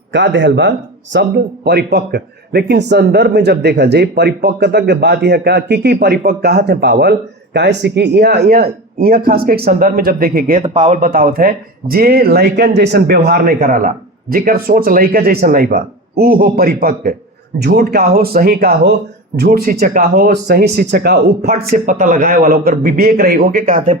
का देहल बा शब्द परिपक्व। लेकिन संदर्भ में जब देखा जाए परिपक्वता के बात यह का कि परिपक्व कहा थे पावल, काहे से कि यहाँ खास के एक संदर्भ में जब देखेंगे तो पावल बतावत है जे लइकन जैसन व्यवहार नहीं कराला, जेकर सोच लइका जैसन नहीं बा, ऊ हो परिपक्व। झूठ का हो, सही का हो, झूठ शिक्षक का हो, सही शिक्षक का, ऊ फट से पता लगाए वाला ओकर विवेक रही, ओके कहते हैं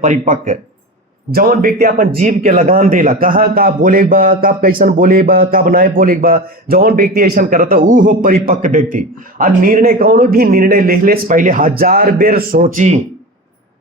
परिपक्व। जौन व्यक्ति अपन जीव के लगाम देला, कहाँ का बोले बा, कब कैसन बोले बा, कब नहीं बोले बा, जौन व्यक्ति ऐसा करता ऊ हो परिपक्व व्यक्ति। और निर्णय कौनो भी निर्णय लेले से पहले 1000 बेर सोची,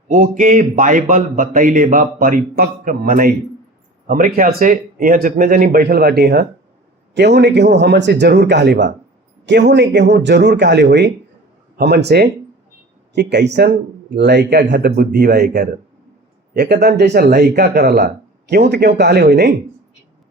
ओके बाइबल बतैले बा परिपक्व मनई। हमरे ख्याल से यहाँ जितने जनी बैठल बाटी यहाँ केहू ने केहू हमन से जरूर कहले बा, केहू ने केहू जरूर कहले हुई हमन से कि कैसन लइका घट बुद्धि बा एकर, एकदम जैसा लइका करला। क्यों तो क्यों कहले हुई नहीं,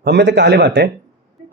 हमें तो कहले बाटे,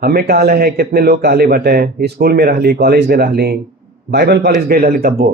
हमें कहले है, कितने लोग कहले बाटे, स्कूल में रहली, कॉलेज में रहली, बाइबल कॉलेज गई रहली, तब वो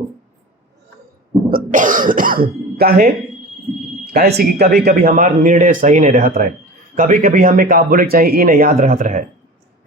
काहे से कि कभी कभी हमार निर्णय सही नहीं रहत रहे, कभी कभी हमें का बोले चाहिए ये नहीं याद रहत रहे,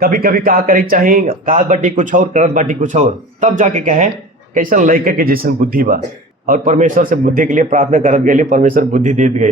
कभी कभी का करे चाहिए का बाटी कुछ और करत बाटी कुछ और, तब जाके कहे कैसन लइका के जैसन बुद्धि बा। और परमेश्वर से बुद्धि के लिए प्रार्थना करत गए, परमेश्वर बुद्धि देत गए।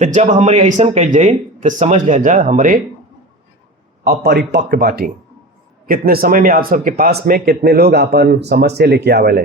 तो जब हमारे ऐसा कह जाए तो समझ लिया जा हमारे अपरिपक्व बाटी। कितने समय में आप सबके पास में कितने लोग अपन समस्या लेके आवेले,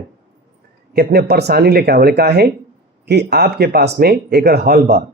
कितने परेशानी लेके आवेले, का है कि आपके पास में एक हल बा,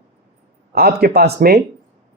आपके पास में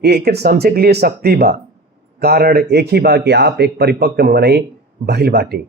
एक समझे के लिए शक्ति बा। कारण एक ही बा कि आप एक परिपक्व मनई भइल बाटी।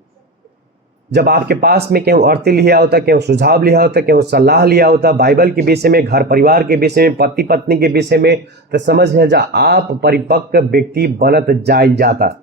जब आपके पास में केहू अर्थ लिया होता, केहू सुझाव लिया होता, केहू सलाह लिया होता बाइबल के विषय में, घर परिवार के विषय में, पति पत्नी के विषय में, तो समझ लिया जा आप परिपक्व व्यक्ति बनत जाइल जाता।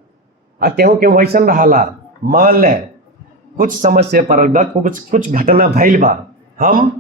आ केहू केहू वैसा रहा, मान ले कुछ समस्या पड़ल बा, कुछ घटना भइल बा, हम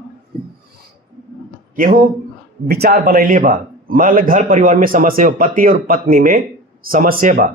केहू विचार बनैले बा, मान ले घर परिवार में समस्या बा, पति और पत्नी में समस्या बा,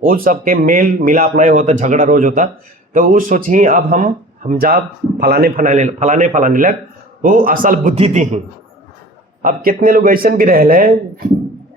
वो सबके मेल मिलाप नहीं होता, झगड़ा रोज होता। तो वो सोची अब हम जाब फलाने लग वो असल बुद्धि दी ही। अब कितने लोग ऐसे भी रहले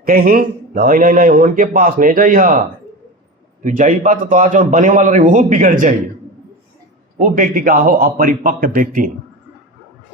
कहीं नहीं उनके पास नहीं जाइए, तू जाइबा तो आज बने वाला रहे वो बिगड़ जाइए। वो व्यक्ति का हो अपरिपक्व व्यक्ति,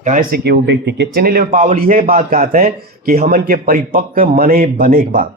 कैसे कि वो व्यक्ति के चैनल पावल यह बात कहते हैं कि हमन के परिपक्व मने बने के बाद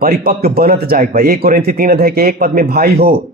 परिपक्व बनत जाए। 1 कोरिन्थी 3:1 में भाई हो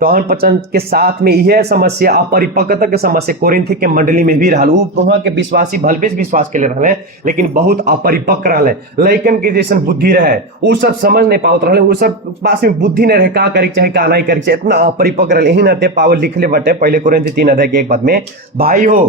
तोहन पचन के साथ में यह समस्या अपरिपक्वता के समस्या कोरिन्थी के मंडली में भी रहा। वहां के विश्वासी भलबे विश्वास के लिए रहे, लेकिन बहुत अपरिपक्व रहे, लइकन के जैसे बुद्धि रहे, वो सब समझ नहीं पावत रहे, वो सब पास में बुद्धि नहीं रहे, का करे चाहे का नहीं करे, इतना अपरिपक्व रहे। यही नाते पावल लिखले बटे 1 कोरिन्थी 3:1 में भाई हो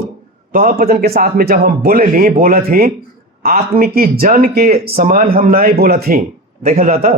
तोहन पचन के साथ में जब हम बोलत ही आत्मिकी जन के समान हम नहीं बोलत ही। देखा जाता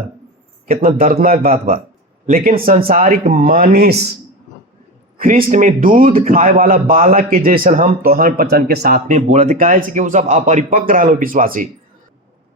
कितना दर्दनाक बात बा। लेकिन संसारिक मानिस ख्रिस्ट में दूध खाए वाला बालक के जैसे हम तोहन पचन के साथ में बोलत, काहे कि वो सब अपरिपक्व रहा विश्वासी।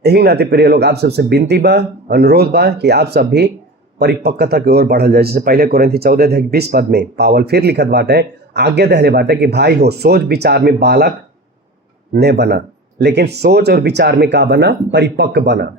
यही नाते प्रिय लोग आप सबसे विनती बा, अनुरोध बा कि आप सब भी परिपक्वता की ओर बढ़ल जाए। जैसे 1 कोरिन्थी 14:20 में पावल फिर लिखत बाटे, आज्ञा दहले बाटे कि भाई हो सोच विचार में बालक ने बना, लेकिन सोच और विचार में का बना, परिपक्व बना।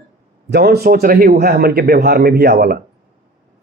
जौन सोच रही वह हमन के व्यवहार में भी आवला,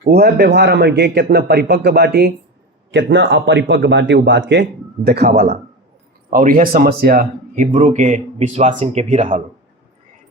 वह व्यवहार हमन के कितना परिपक्व बाटी कितना अपरिपक्व बाटी वो बात के दिखावाला। और यह समस्या हिब्रू के विश्वासिन के भी रहल।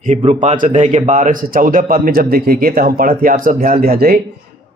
हिब्रू 5:12-14 में जब देखेंगे तो हम पढ़त ही आप सब ध्यान दिया जाए,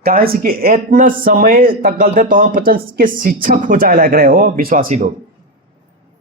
काहे से कि इतना समय तक गलते तो हम पचन के शिक्षक हो जाए लग रहे हो विश्वासी लोग।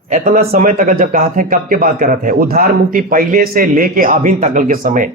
इतना समय तक जब कहते हैं कब के बात करते हैं, उद्धार मुक्ति पहले से लेके अभी तक के समय,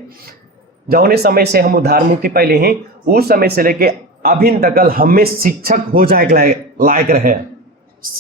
जौने समय से हम उद्धार मुक्ति पहले ही उस समय से लेके अभी तक हमें शिक्षक हो जाए लायक रहे,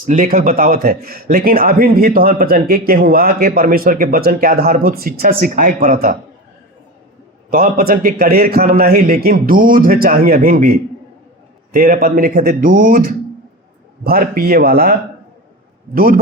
लेखक बतावत है। लेकिन अभी भी तोहन पचन के केहू के परमेश्वर के वचन के आधारभूत शिक्षा सिखाए पड़ा था। तोहन पचन के कड़ेर खाना नहीं, लेकिन दूध चाहिए अभी भी। 13 पद में लिखे थे दूध भर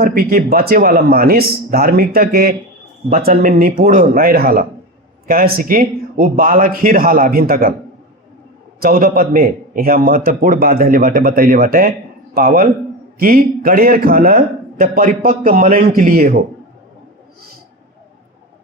पी के बचे वाला मानिस धार्मिकता के वचन में निपुण नहीं रहा, कैसे कि वो बालक ही रहा अभी तक। 14 पद में यह महत्वपूर्ण बात बतैले बाटे पावल कि कड़ेर खाना तो परिपक्व मनन के लिए हो,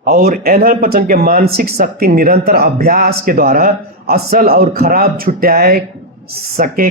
और एनहन पचन के मानसिक शक्ति निरंतर अभ्यास के द्वारा असल और खराब छुट्याए सके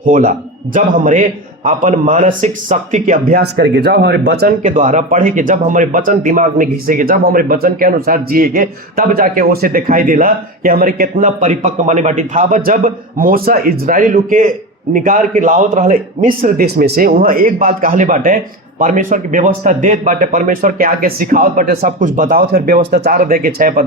होला। जब हमारे अपन मानसिक शक्ति के अभ्यास करेंगे, जब हमारे वचन के द्वारा पढ़ेंगे, जब हमारे वचन दिमाग में घिसेंगे, जब हमारे वचन के अनुसार जिएंगे, तब जाके उसे दिखाई देला कि हमारे कितना परिपक्व माने बाटी था। जब मूसा इजरायली लोग के निकाल के लावत रहले मिस्र देश में से, वहां एक बात कहले बाटे, परमेश्वर की व्यवस्था देत बाटे, परमेश्वर के आगे सिखावत बाटे, सब कुछ बतावत है। व्यवस्था 4:6 पद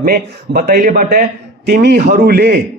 में बतैले बाटे तिमी हरूले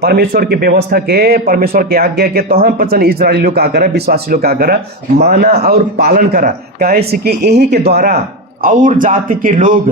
परमेश्वर की व्यवस्था के, परमेश्वर की आज्ञा के तोहन पचन इजरायली लोग का करा, विश्वासी लोग का करा, माना और पालन करा, कैसे कि यही के द्वारा और जाति के लोग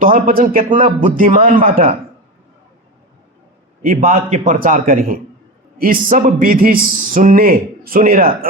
तोहन पचन कितना बुद्धिमान बाटा ये बात के प्रचार करी। इस सब विधि सुनेरा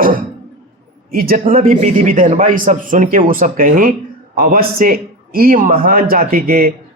ये जितना भी विधि विधान बा, ये सब सुन के वो सब कहीं अवश्य ये महान जाति के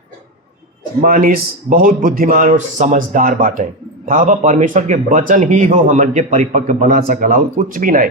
मानिस बहुत बुद्धिमान और समझदार बाटे था। परमेश्वर के वचन ही हो हमन के परिपक्व बना सकला और कुछ भी नहीं।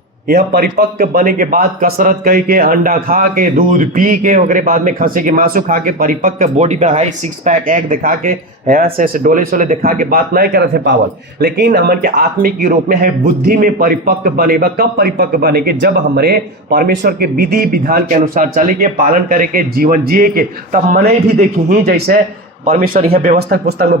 यह परिपक्व बने के बाद कसरत कई के, अंडा खा के, दूध पी के, ओकरे बाद में खसी के मांसू खा के परिपक्व बॉडी में हाई सिक्स पैक एक दिखा के यहाँ से डोले सोले दिखा के बात नहीं करत है पावल। लेकिन हमन के आत्मिक के रूप में है बुद्धि में परिपक्व बनेगा। कब परिपक्व बनेगे? जब हमारे परमेश्वर के विधि विधान के अनुसार चले के, पालन करे के, जीवन जिए के। तब मने भी देखी ही जैसे परमेश्वर यह व्यवस्था पुस्तक में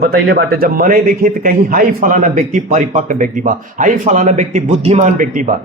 बतैले बाटे, जब मने देखी तो कहीं हाई फलाना व्यक्ति परिपक्व व्यक्ति बा, हाई फलाना व्यक्ति बुद्धिमान व्यक्ति बा,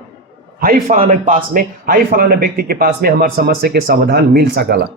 हाई फलाना व्यक्ति के पास में हमारे समस्या के समाधान मिल सकला।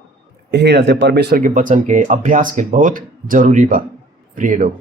यही रहते परमेश्वर के वचन के अभ्यास के बहुत जरूरी बा प्रिय लोग।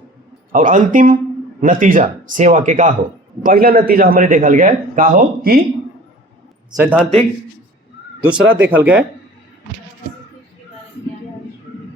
और अंतिम नतीजा सेवा के का हो? पहला नतीजा हमारे देखल गया का हो कि सैद्धांतिक, दूसरा देखल गया,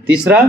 तीसरा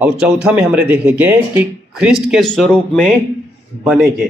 और चौथा में हमारे देखेंगे कि ख्रिस्ट के स्वरूप में बने के।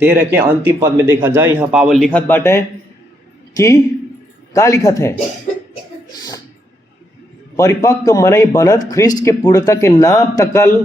13 के अंतिम पद में देखा जाए, यहाँ पावल लिखत बाटे कि का लिखत है? परिपक्व मनई बनत ख्रिस्ट के पूर्णता के नाम तकल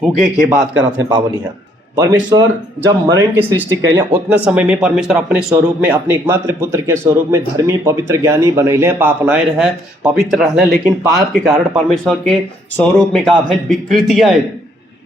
पुगे के बात करत है पावल। यहाँ परमेश्वर जब मनई की सृष्टि कैले उतने समय में परमेश्वर अपने स्वरूप में, अपने एकमात्र पुत्र के स्वरूप में धर्मी पवित्र ज्ञानी बनैले, पाप नाय रहे, पवित्र रहले। लेकिन पाप के कारण परमेश्वर के स्वरूप में का भइल? विकृति आए।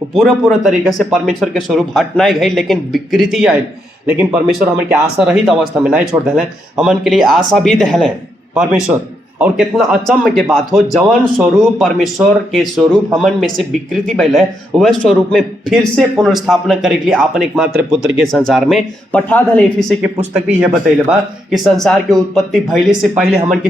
पूरा तरीके से परमेश्वर के स्वरूप हट नहीं गई, लेकिन विकृति आए। लेकिन परमेश्वर हमन के आशा रहित अवस्था में नहीं छोड़ दिले, हमन के लिए आशा भी दिले परमेश्वर। और कितना अचम्म के बात हो, जवन स्वरूप परमेश्वर के स्वरूप हमन में से विकृति भइले, वह स्वरूप में फिर से पुनर्स्थापना करे के लिए अपन एकमात्र पुत्र के संसार में पठा दले। एफिसी के पुस्तक भी यह बतैले बा कि संसार के उत्पत्ति भइले से पहले हमन के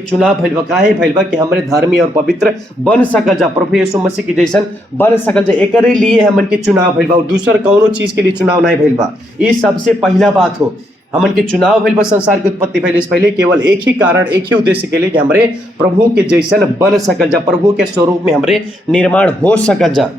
चुनाव भइल बा। काहे भइल बा? कि हमरे धर्मी और पवित्र बन सकल जा, प्रभु यीशु मसीह के जैसन बन सकल जा। एकरे लिए हमन के चुनाव भइल बा और दूसर कौनो चीज के लिए चुनाव नहीं भइल बा। ये सबसे पहला बात हो, हमन के चुनाव भइल बा संसार की उत्पत्ति पहले से पहले केवल एक ही कारण, एक ही उद्देश्य के लिए कि हमरे प्रभु के जैसन बन सकल जा, प्रभु के स्वरूप में हमरे निर्माण हो सकल जा।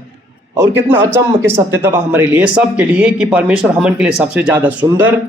और कितना अचम्म के सत्यता बा हमारे लिए, सबके लिए, कि परमेश्वर हमन के लिए सबसे ज्यादा सुंदर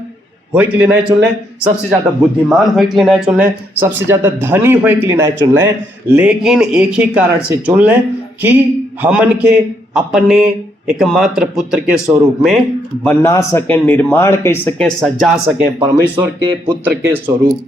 होए के लिए नहीं चुनले, सबसे ज्यादा बुद्धिमान होए के लिए नहीं चुनले, सबसे ज्यादा धनी होए के लिए नहीं चुनले, लेकिन एक ही कारण से चुनले कि हमन के अपने एकमात्र पुत्र के स्वरूप में बना सके, निर्माण कर सके, सजा सके, परमेश्वर के पुत्र के स्वरूप।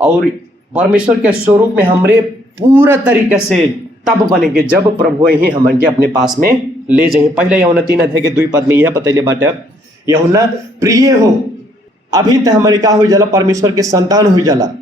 और परमेश्वर के स्वरूप में हमरे पूरा तरीके से तब बनेंगे जब प्रभु ही हमन के अपने पास में ले जाएंगे। पहले यूहन्ना 3 अध्याय के 2 पद में यह बतैले बाटे, यूहन्ना प्रिय हो। अभी तक हमारे का हो जाला? परमेश्वर के संतान हो जाला।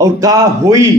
और का होई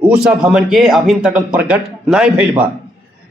वो सब हमन के अभी तक प्रकट नहीं भइल बा।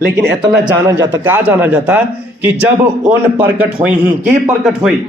लेकिन इतना जाना जाता, का जाना जाता कि जब उन प्रकट हुई ही, के प्रकट हुई?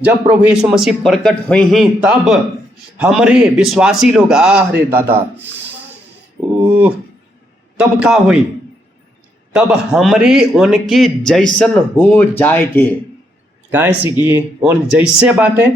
जब प्रभु यीशु मसीह प्रकट हुई ही, तब हमारे विश्वासी लोग, अरे दादा, तब का हुई? तब हमरे उनके जैसन हो जाए के। काहे से कि उन जैसे बाटे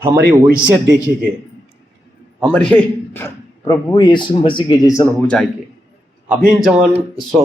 हमारे वैसे देखेंगे, हमारे प्रभु यीशु मसीह के जैसन हो जाए के। अभी जवन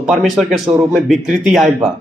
परमेश्वर के स्वरूप में विकृति आयल बा,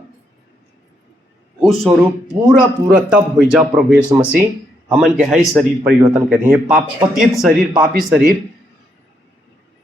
उस स्वरूप पूरा तब हो जा प्रभु यीशु मसीह हमन के है शरीर परिवर्तन कर दिए, पतित शरीर, पापी शरीर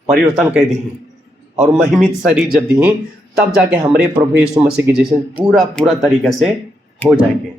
परिवर्तन कर दी और महिमित शरीर जब दी, तब जाके हमारे प्रभु यीशु मसीह के जैसे पूरा तरीका से हो जाएंगे।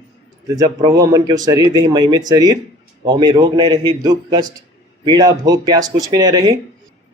तो जब प्रभु हमन के शरीर दे, महिमित शरीर, और हमें रोग नहीं रही, दुख कष्ट पीड़ा भोग प्यास कुछ भी नहीं रही।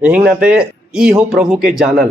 यही नाते ई हो प्रभु के जानल,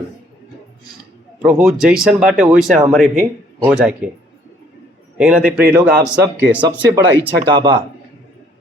प्रभु जैसन बाटे वैसे हमारे भी हो जाए के। यही नाते प्रिय लोग, आप सबके सबसे बड़ा इच्छा का बा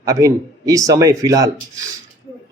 अभी इस समय फिलहाल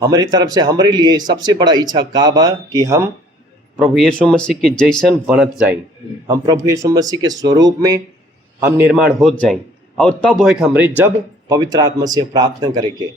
हमारी तरफ से, हमारे लिए सबसे बड़ा इच्छा का बा कि हम प्रभु यीशु मसीह के जैसन बनत जाए, हम प्रभु यीशु मसीह के स्वरूप में हम निर्माण हो जाए। और तब हो कि हमारे जब पवित्र आत्मा से प्रार्थना करे के,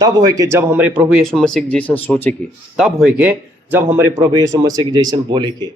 तब हो कि जब हमारे प्रभु यीशु मसीह के जैसन सोचे के, तब हो कि जब हमारे प्रभु यीशु मसीह के जैसन बोले के,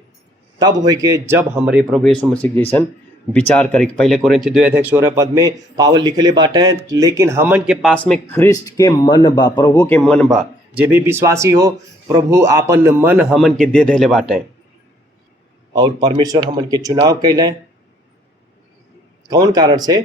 तब हो कि जब हमारे प्रभु यीशु मसीह के जैसन विचार करे। पहले कोरिन्थी 2 अध्याय 16 पद में पावल लिखले बाटे, लेकिन हमन के पास में ख्रिस्ट के मन बा, प्रभु के मन बा। जे भी विश्वासी हो, प्रभु आपन मन हमन के दे देले बाटे। और परमेश्वर हमन के चुनाव कैले कौन कारण से?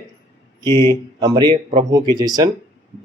कि हमारे प्रभु के जैसन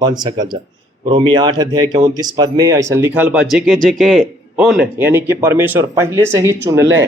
बन सकल जा। रोमी 8 अध्याय के 29 पद में ऐसा लिखल बा, जेके उन यानी कि परमेश्वर पहले से ही चुन ले,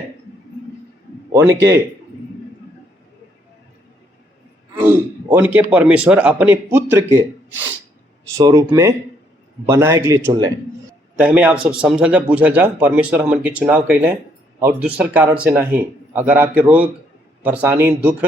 उनके उनके परमेश्वर अपने पुत्र के स्वरूप में बनाए के लिए चुन लें। तो हमें आप सब समझल जा, बुझल जा, परमेश्वर हमन के चुनाव कैले और दूसर कारण से नहीं। अगर आपके रोग, परेशानी, दुख,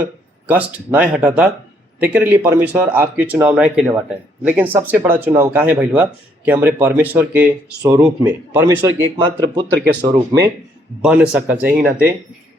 कष्ट नहीं हटाता तेरे लिए परमेश्वर आपके चुनाव नहीं कैले बाटे। लेकिन सबसे बड़ा चुनाव काहे भइल बा कि हमरे परमेश्वर के स्वरूप में, परमेश्वर के एकमात्र पुत्र के स्वरूप में बन सकल। यही नाते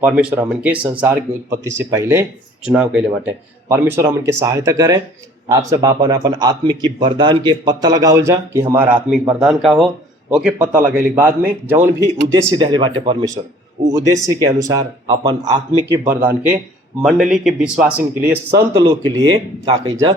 परमेश्वर हमन के संसार की उत्पत्ति से पहले चुनाव कैले बाटे। परमेश्वर हमन के सहायता करे। आप सब अपन अपन आत्मिक की वरदान के पत्ता लगावल जा कि हमारा आत्मिक वरदान का हो। ओके, पत्ता लगेले के बाद में जौन भी उद्देश्य देले बाटे परमेश्वर, वो उद्देश्य के अनुसार अपन आत्मिक के वरदान के मंडली के विश्वासिन के लिए, संत लोग के लिए का कइल जा,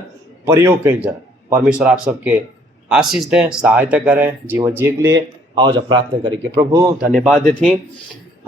प्रयोग कइल जा। परमेश्वर आप सबके आशीष दें, सहायता करें जीवन जिए के लिए। आओ जब प्रार्थना करें कि प्रभु धन्यवाद देती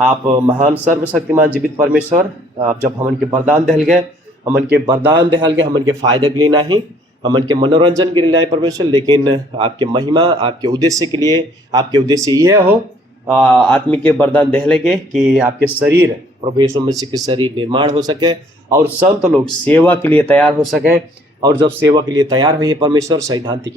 आप महान सर्वशक्तिमान जीवित परमेश्वर। आप जब हमन के वरदान दहल गए, हमन के वरदान दहल गए हमन के फायदे के लिए नहीं, हमन के मनोरंजन के लिए परमेश्वर, लेकिन आपके महिमा, आपके उद्देश्य के लिए। आपके उद्देश्य यह हो आत्मिक के वरदान दहले के कि आपके शरीर, प्रभु यीशु मसीह के शरीर निर्माण हो सके और संत लोग सेवा के लिए तैयार हो सके। और जब सेवा के लिए तैयार हुई परमेश्वर, सैद्धांतिक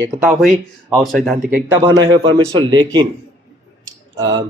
एकता हुई और सैद्धांतिक एकता बना है परमेश्वर। लेकिन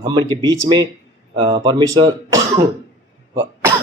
हमन के बीच में परमेश्वर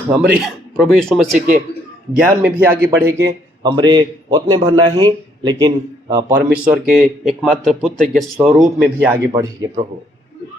हमारे प्रभु यीशु मसीह के ज्ञान में भी आगे बढ़ेंगे। हमरे उतने भर नहीं, लेकिन परमेश्वर के एकमात्र पुत्र के स्वरूप में भी आगे बढ़ेंगे प्रभु।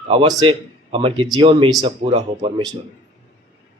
अवश्य हमारे के जीवन में ये सब पूरा हो परमेश्वर।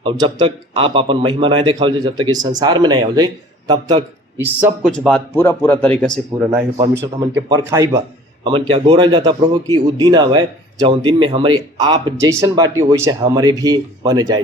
और जब तक आप अपन महिमा नहीं दिखाओ जाए, जब तक इस संसार में नहीं हो जाए, तब तक ये सब कुछ बात पूरा तरीके से पूरा नहीं हो परमेश्वर। तो हमन के परखाई बा, हमन के अगोरल जाता प्रभु कि वो दिन आवे जब दिन में हमारे आप जैसन बाटी वैसे हमारे भी बन जाए।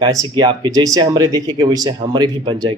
कैसे कि आपके जैसे हमारे देखे के वैसे हमारे भी बन जाए।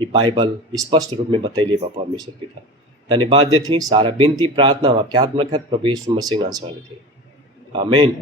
ये बाइबल स्पष्ट रूप में बतैले बा परमेश्वर पिता। धन्यवाद देती सारा विनती प्रार्थना आपके हाथ में रखत प्रभु यीशु मसीह नाम से। आमीन।